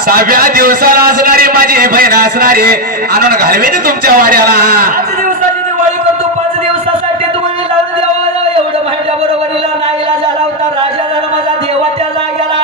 6व्या दिवसाला असणारी माझी बहीण असणारी आणून घालवेन तुमच्या वाड्याला. 5 दिवसाची दिवाळी करतो, 5 दिवसासाठी तुम्ही लावून द्यावा एवढं म्हणल्या बरोबरीला नाईला झाला होता राजा धर्माचा देवा त्या जाग्याला.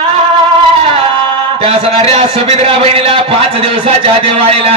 त्या असणाऱ्या सुभद्रा बहिणीला 5 दिवसाच्या दिवाळीला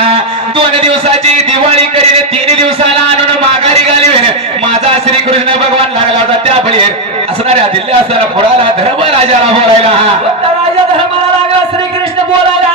2 दिवसाची दिवाळी करीन, 3 दिवसाला आणून माघारी घालवेन माझा श्रीकृष्ण भगवान लागला होता. त्या बळीर असणाऱ्या दिल्ली असणारा पुढाला धर्म राजाला बोलायला. कोणता राजा धर्माला लागला श्रीकृष्ण बोलायला.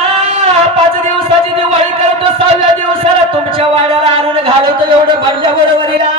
5 दिवसाची दिवाळी करतो, 6व्या दिवसाला तुमच्या वाड्याला आणून घालवतो एवढं म्हणल्या बरोबरीला.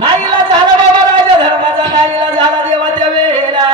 नाईला झाला बाबा राजा धर्माचा, नाईला झाला देवा त्या वेळेला.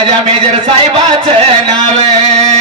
माझ्या मेजर साहेबाचं नाव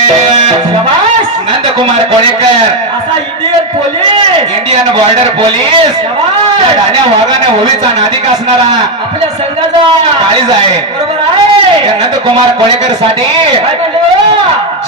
शाबास. नंदकुमार कोळेकर, असा Indian police, Indian border police, शाबास. त्या ढाण्या वाघाने होळीचा नादिक असणारा आपल्या संघाचा काळीज आहे. बरोबर आहे. या नंदकुमार कोळेकर साठी काय म्हणलं?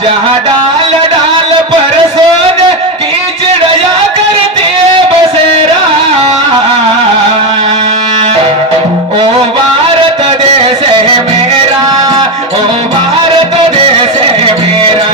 जहा डाल डाल परसोन की चिड़िया करते बसेरा, ओ भारत देश है मेरा, ओ भारत देश है मेरा,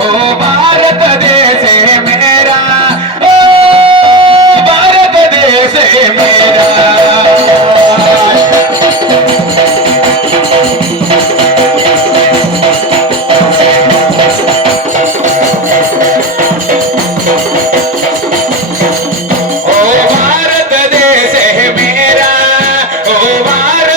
ओ भारत देश है मेरा, ओ भारत देश है मेरा.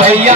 भैया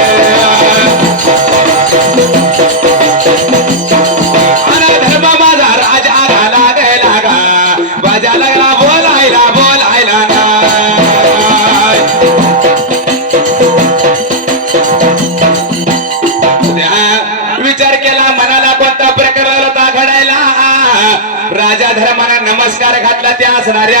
राजा धर्माला नमस्कार घातला त्या असणाऱ्या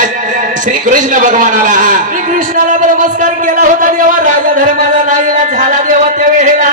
श्री कृष्ण भगवानाला श्री कृष्णाला नमस्कार केला होता देवा. राजा धर्माला नाहीला झाला देवा. त्या वेळेला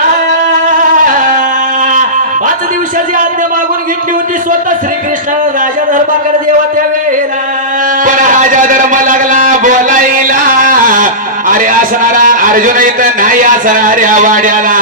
5 दिवसाची आज्ञा मागून घेतली होती स्वतः श्री कृष्णाला राजा धर्माकडे देवा. त्या वेळेला पण राजा धर्म लागला बोलायला. अरे असणारा अर्जुन इथं नाही असणाऱ्या वाड्याला,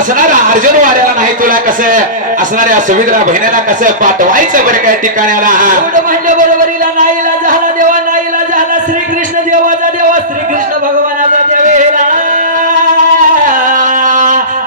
असणारा अर्जुन वाड्याला नाही. तुला कसं असणाऱ्या सुमित्रा बहिणीला कसं पाठवायचं बरं काय ठिकाण्याला. म्हणल्या बरोबरीला नाहीला झाला देवा. नाहीला झाला श्रीकृष्ण देवाचा देवा. श्रीकृष्ण भगवानाचा त्या वेळेला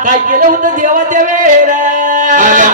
काय केलं होतं देवा. त्या वेळेला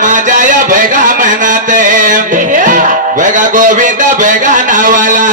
माझ्या या भैगा म्हणत भैगा गोविंद भैगा नावाला,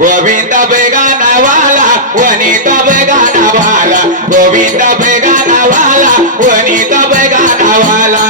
गोविंद भैगा नावाला, वनिता भैगा नावाला, गोविंद भैगा नावाला, वनिता भैगा नावाला.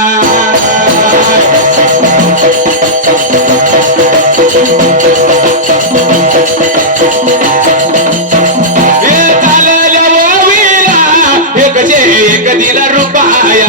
एक दिला रुपया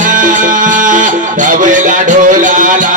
लावला ढोलाला,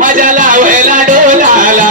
माझ्या लावला ढोलाला,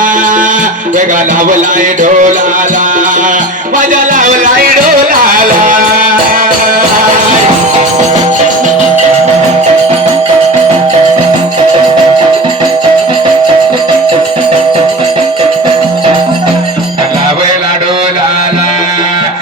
वेगा लावलाय ढोलाला, माझ्या लावला लाला लावेला डोलाला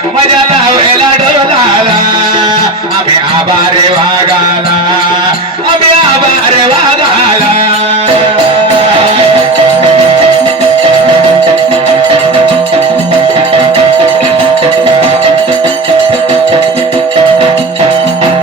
मजा लावेला डोलाला आम्ही आभारे वागाला आम्ही आभारे वागाला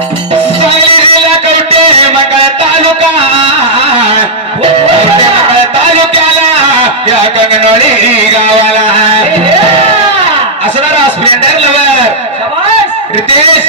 सांगलीला कवटे मकळ तालुका कवटे मकळ तालुक्याला या कंगनोळी गावाला असणारा स्प्लेंडर लवर शाबास रितेश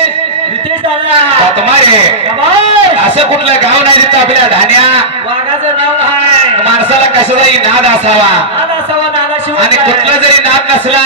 रितेश दादा तुम्हारे शाबास असं कुठलं गाव नाही तिथं आपल्या धान्या वाघाचं नाव आहे माणसाला कशाचाही नाद असावा नाना सवा नाना शिवाय आणि कुठला जरी नाद नसला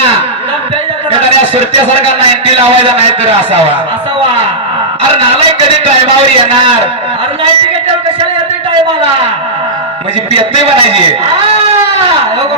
तर या सुरत्यासारखा 90 लावायचा नाही तर असावा असावा अरे नालाय कधी टायमावर येणार अरे नाही तिकीट कशाला येते टायमाला म्हणजे पियतोय म्हणायची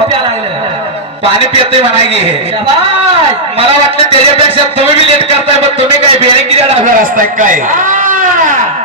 प्या लागलं पाणी पियतोय म्हणायची शाबास मला वाटलं त्याच्यापेक्षा तुम्ही बी लेट करताय पण तुम्ही काय बेरिंग किती डाबणार असताय काय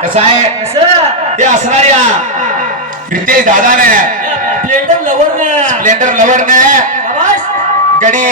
कसं आहे असं हे असणाऱ्या रितेश दादाने प्लेंडर लवर ना स्प्लेंडर लवरने शाबास गडी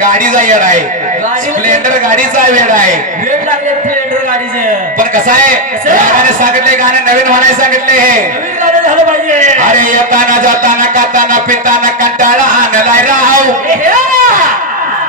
गाडीचा वेळ आहे स्प्लेंडर गाडीचा वेळ आहे वेळ लागले प्लेंडर गाडीचे पण कसं आहे गाण्याने सांगितले गाणे नवीन म्हणायला सांगितले हे नवीन गाणं झालं पाहिजे अरे येताना जाताना खाताना पिताना कंटाळा आणलाय राव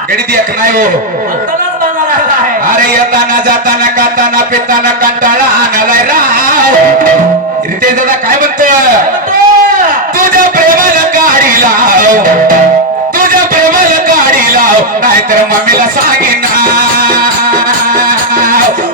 गडीत एक नाही हो अंतराच बनणार आहे अरे येताना जाताना खाताना पिताना कंटाळा आणलाय राव रितेश दादा काय म्हणतो तुझ्या प्रेमाला गाडी लाव तुझ्या प्रेमाला गाडी लाव नाहीतर मम्मीला सांगेन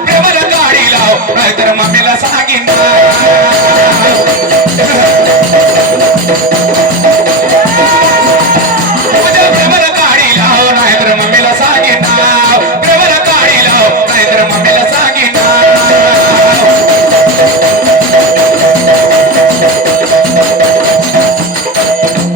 प्रेमाला गाडी लाव नाहीतर मम्मीला सांगेन तुझ्या प्रेमाला गाडी लाव नाहीतर मम्मीला सांगेन प्रेमाला गाडी लाव नाहीतर मम्मीला सांगेन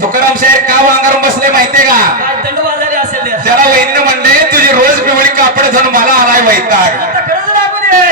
तुकाराम साहेब का वांगारून बसले माहितीये का काय दंड वाजले असेल ते. त्याला वैद्य म्हणले तुझी रोज पिवळी कापड झालं मला आलाय वैताग आता खरंच लागू दे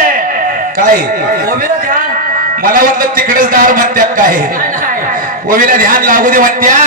काय ओवीला ध्यान मला वाटलं तिकडेच दार म्हणत्यात काय काय नाही ओवीला ध्यान लागू दे म्हणत्या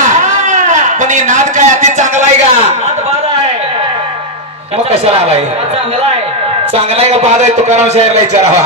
पण हे नाद काय अति चांगला आहे का आता बाद आहे मग कशाला आलाय चांगला आहे चांगला आहे का बाद आहे तुकाराम साहेबला विचारावा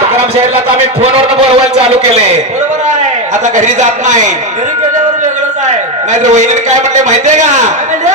तुकाराम साहेबला तर आम्ही फोनवर बोलवायला चालू केले बरोबर आहे आता घरी जात नाही घरी गेल्यावर वेगळंच आहे नाहीतर वहिनीने काय म्हणले माहितीये का म्हणजे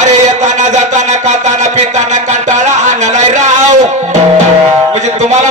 अरे येताना जाताना खाताना पिताना कंटाळा आणलाय राव म्हणजे तुम्हाला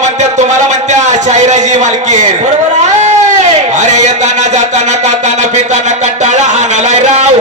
म्हणत्या शाहिराजी मालकीन बरोबर आहे अरे येताना जाताना खाताना पिताना कंटाळा आणलाय राव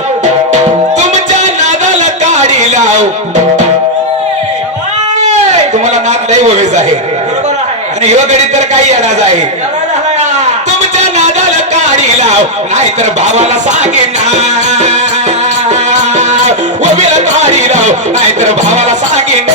तुमच्या नादाला काढी लाव शाबास. तुम्हाला नाद लय ओवेच आहे बरोबर आहे आणि ह्यो गडी तर काही येणार आहे याला झाला तुमच्या नादाला काढी लाव नाहीतर भावाला सांगेन ओबीला काढी लाव नाहीतर भावाला सांगेन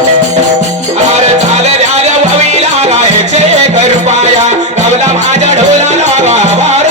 अरे झाल्या भावीला गायचे कृपाया गावला माझ्या ढोलाला गावार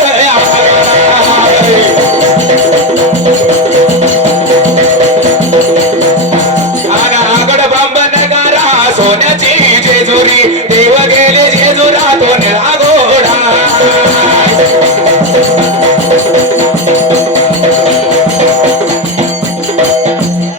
आगड ब्राह्मण गारा सोन्याची जेजुरी देव गेले जेजुरा तो निळा घोडा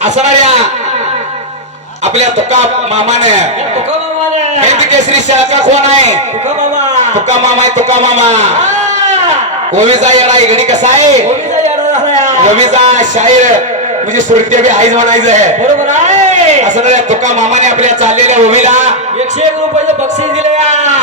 असणाऱ्या आपल्या तुका मामाने तुका मामाने हिंद केसरी शाखा कोण आहे तुका मामा तुका मामा आहे तुका मामा आ, ओवीचा येडा इगडी कसा आहे ओवीचा याडा झाला ओवीचा शाहीर म्हणजे सुरत्या बी आईज म्हणायचं आहे बरोबर आहे असणाऱ्या तुका मामाने आपल्या चाललेल्या ओवीला 101 रुपयाचं बक्षीस दिले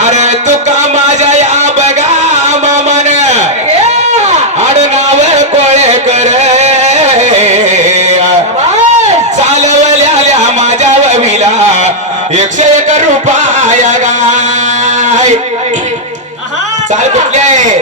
अरे तुका माझ्या या बघा मामान आडनाव कोळेकर चालवल्या माझ्या ववीला 101 रुपया गाय चाल कुठली आहे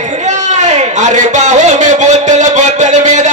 अरे बाहो में बोतल बोतल में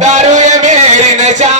दारू ये मेरी नशा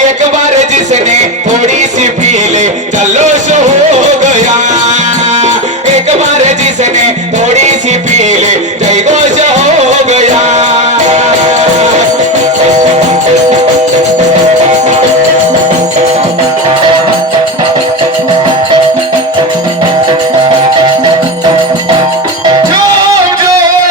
एक बार जिसने थोड़ी सी पी ले जल्लोश हो गया एक बार जिसने थोड़ी सी पी ले जय घोष हो गया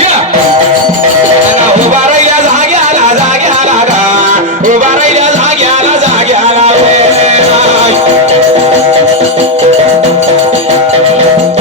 या उभा राहिल्या जाग्याला जाग्याला गा उभा राहिल्या जाग्याला जाग्याला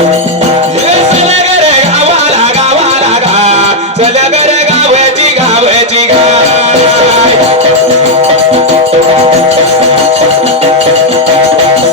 चला गरे गावाला गावाला गा चला गरे गावाची गावाची गाय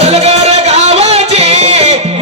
सलगर गावाची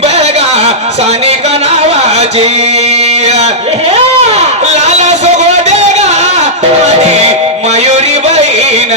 बगा सानिका नावाची लाला सोगो देगा आणि मयुरी बहीण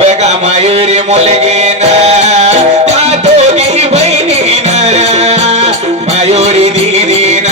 बघा मयुरी मुलगीन त्या दोघी बहिणीन मयुरी दिदीन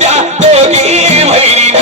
त्या दोघी बहिणीन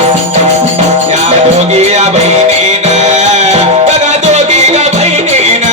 या दोघी या बहिणीन बघा दोघी ग बहिणीन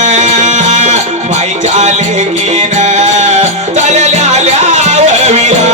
माईच्या लेकीन चालल्या ल्यावविला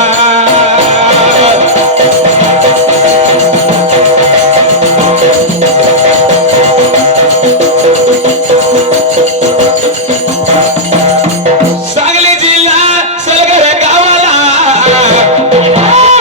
सांगली जिल्हा सलगर गावाला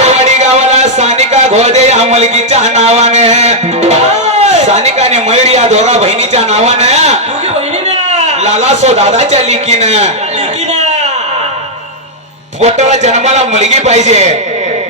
वाडी गावाला सानिका घोडे या मुलगीच्या नावाने सानिकाने मयुरी या दोघा बहिणीच्या नावाने दोघी बहिणीनं लालासो दादाच्या लेकीनं लेकीनं पोटाला जन्माला मुलगी पाहिजे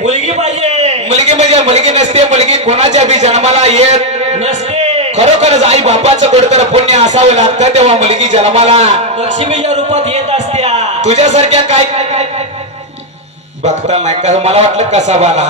मुलगी पाहिजे मुलगी म्हणजे मुलगी नसते मुलगी कोणाच्या बी जन्माला येत नसते खरोखरच आई बापाचं कुठतर पुण्य असावं लागतं तेव्हा मुलगी जन्माला लक्ष्मीच्या रूपात येत असत्या तुझ्यासारख्या काय बघता नाही का मला वाटलं कसा बाला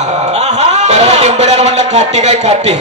परवा टेंबड्याला म्हणलं खाटी काय खाटी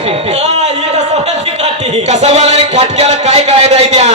कसा बाला आणि खाटक्याला काय कायदा आहे त्या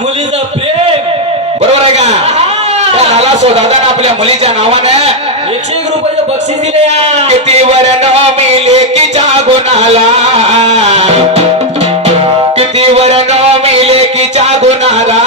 मुलीचं प्रेम बरोबर आहे का त्या लाला सोदादान आपल्या मुलीच्या नावाने 101 रुपये बक्षीस दिले या किती वरण मिले की गुणाला किती वरण मिले की गुणाला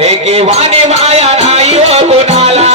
लेकी वाणी माया नाही हो गुणाला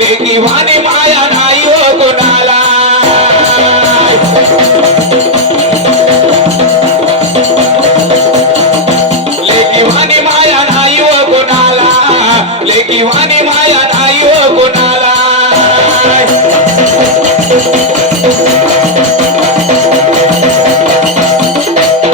लेकी वाणी माया नाही हो गुणाला लेकी वाणी माया नाही हो गुणाला लेकी वाणी माया नाही हो गुणाला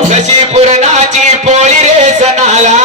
जशी पुरणाची पोळी रे सणाला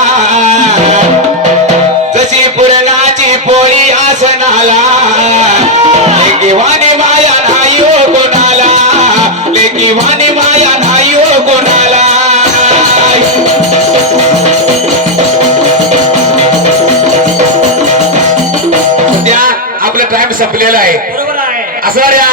जशी पुरणाची पोळी आसनाला लेकी वाणी माया नाही हो कोणाला लेकी वाणी माया नाही हो कोणाला सध्या आपला टाइम संपलेला आहे बरोबर आहे असणाऱ्या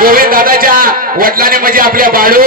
गोविंद दादाच्या वडिलांनी म्हणजे आपल्या बाळू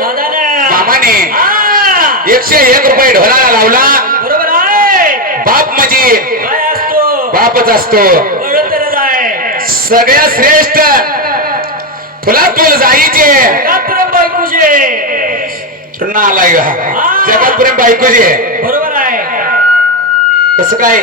दादाने मामाने हा, 101 रुपये ढोलाला लावला बरोबर आहे बाप म्हणजे काय असतो बापच असतो बरोबरच आहे सगळ्यात श्रेष्ठ तुला तुल जाईचे कात्रम बायकोचे नालाय जगात प्रेम बायकोचे बरोबर आहे कसं काय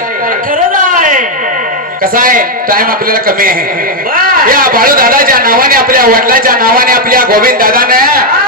खरंच आहे कसं आहे टाइम आपल्याला कमी आहे वा, या बाळू दादाच्या नावाने आपल्या वडिलांच्या नावाने आपल्या गोविंद दादाने हा,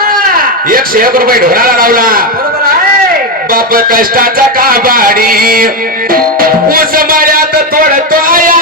101 रुपये ढोलाला लावला बरोबर आहे बाप कष्टाचा काबाडी ऊस मळ्यात तोडतो आया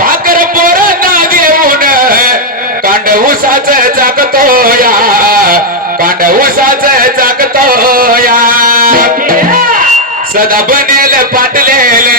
भाकर पोरांना देऊन कांड ऊसाच चाकतोया कांड ऊसाच चाकतोया सदा बनेल पाटलेले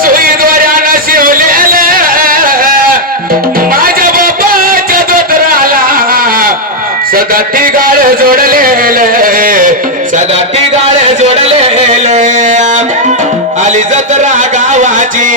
सुई दोऱ्यानं शिवलेले माझ्या बापाच्या दोतराला सदा तिगाळ जोडलेले सदा तिगाळ जोडलेले आली जत्रा गावाची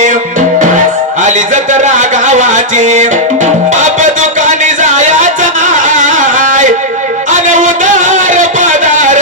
आली जत्रा गावाची बाप दुकानी जायाचा अन उदार पदार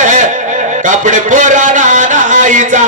कापड पोराना नाहीचा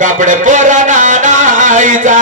कापड पोराना नाहीचा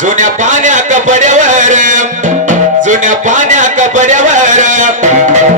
जुन्या पाण्या कपड्यावर जुन्या पाण्या कपड्यावर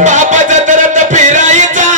बाप जत्रत फिरायचा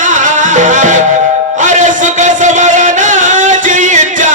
अरे सुख समाधानाची इच्छा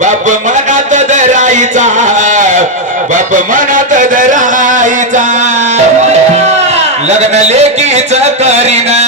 बाप मनात धरायचा बाप मनात धरायचा लग्न लेकीच करीना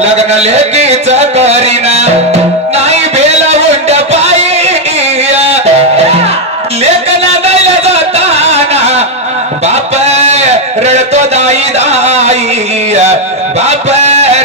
लग्न लेकीच करीना नाही बेला उंड पायी लेकना दैला जाताना बाप रडतो दाई दाई बाप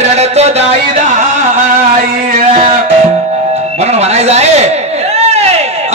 रडतो दाई दाई म्हणून म्हणायचं आहे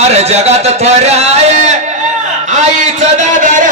अरे जगात थोर आहे आईच दादर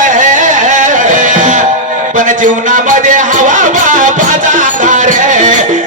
पण जीवनामध्ये हवा बापाचा आधार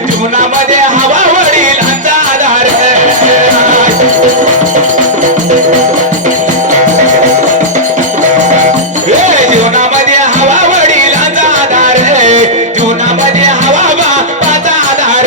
जीवनामध्ये हवा वडिलांचा आधार जीवनामध्ये हवा वडिलांचा आधार जीवनामध्ये हवा बापाचा आधार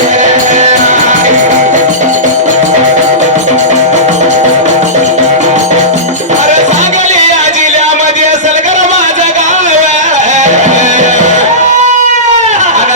अरे सांगली या जिल्ह्यामध्ये असेल गर माझं गाव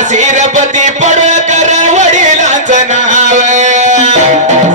शिरपती पडकर वडिलांचं नाव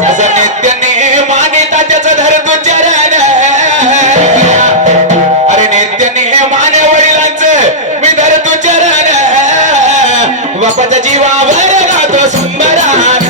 असं नित्याने मानिता त्याचं धरतो चरण अरे नित्याने माने वडिलांचं मी धरतो चरण बापाच्या जीवावर गातो सुंदरान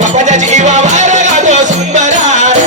बापाच्या जीवावर गातो सुंदरान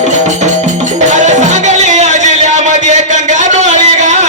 अरे सांगली या जिल्ह्यामध्ये कंगारवाडी गाव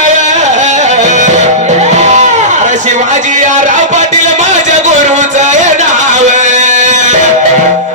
अरे शिवाजी राव पाटील माझ्या गुरुचं नाव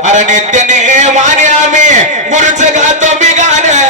अरे नित्याने माने आम्ही गुरुचं गातो मी गाणं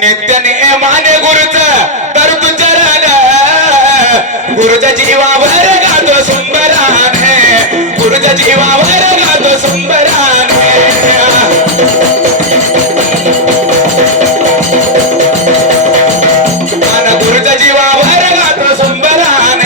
नित्याने माने गुरुचं तर तू चरण गुरुच्या जीवावर गातो सुंदरान गुरुच्या जीवावर गातो सुंदरान गुरुच्या जीवावर गातो सुंदरान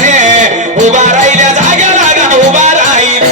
उभा राहिल्या जागेला गा उभा राहील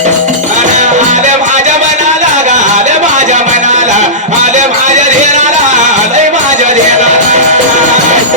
आले माझ्या मनाला गा आले माझ्या मनाला आले माझ्या धेराला आले माझ्या धेराला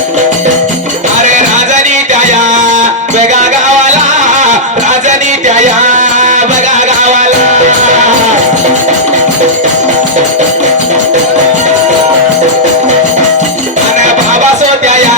अरे राजनी त्याया बघा गावाला राजनी त्याया बघा गावाला अरे बाबा सोत्याया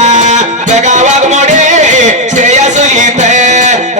बघा वाघमोडे श्रेया सुनीत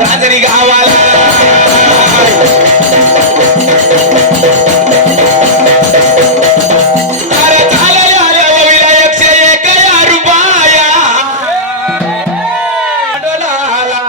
राजनी गावाला अरे चालले आले ओवीला 101 रुपया डोलाला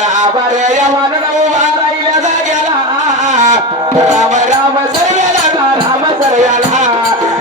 राम रे यमन उभा राहिल्या जाग्याला राम राम सर्याला राम सर्याला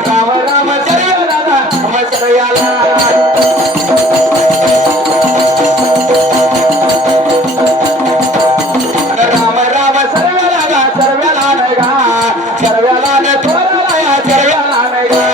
राम राम सर्याला राम सर्याला राम राम सर्व्याला सर्व्याला नगा सर्व्याला न थोराला या सर्व्याला नगा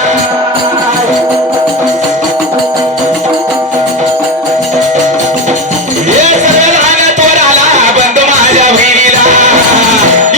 हे सर्व्याला न थोराला बंद माझ्या बहिणीला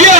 या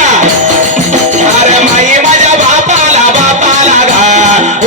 अरे माई माझ्या बापाला बापाला गा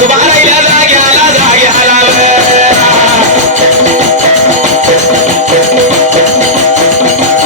उभा राहिल्या जाग्याला जाग्याला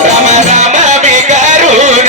राम राम मी करून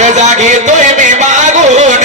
रजा घेतोय मी मागून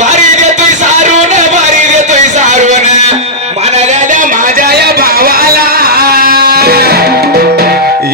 बारी देतोय सारून म्हणाल्या माझ्या या भावाला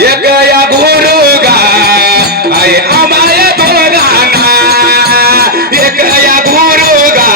एक या गुरु गा आहे आम्हाला दोघांना एक या गुरु गा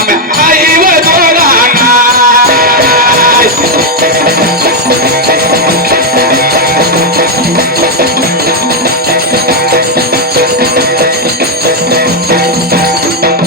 आम्ही आई व दोघांना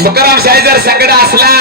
तुकाराम शाही जर संकट असला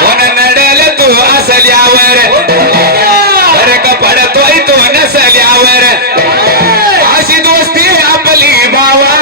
कोण नडल तू असल्यावर फरक पडतोय तो नसल्यावर अशी दोस्ती आपली भावा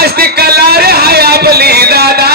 आज ती कलार हाय आपली दादा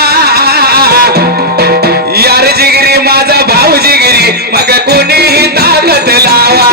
यार जिगिरी माझा भाऊ जिगिरी मग कोणीही ताकद लावा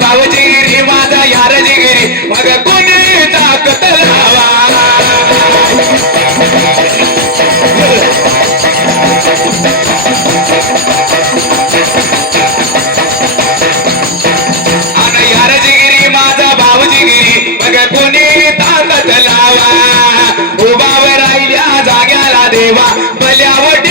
भाऊ जिगिरी माझा यार जिगिरी मग कोणीही ताकद लावा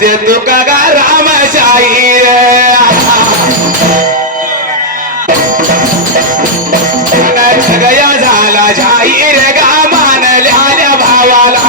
ते तुका गा रामशाही गया झाला जाहीर गा मानल्याल्या भावाला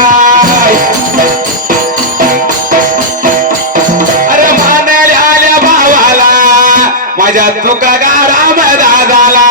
अरे मानल्याल्या भावाला माझ्या तुका गा राम दादाला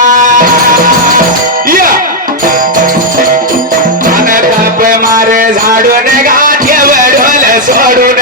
ताप मारे झाडून गाठेव ढोल सोडून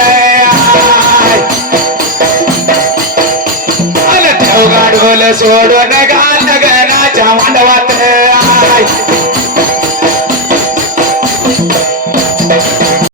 ठेवगा ढोल सोडून गा लग्नाच्या मांडवात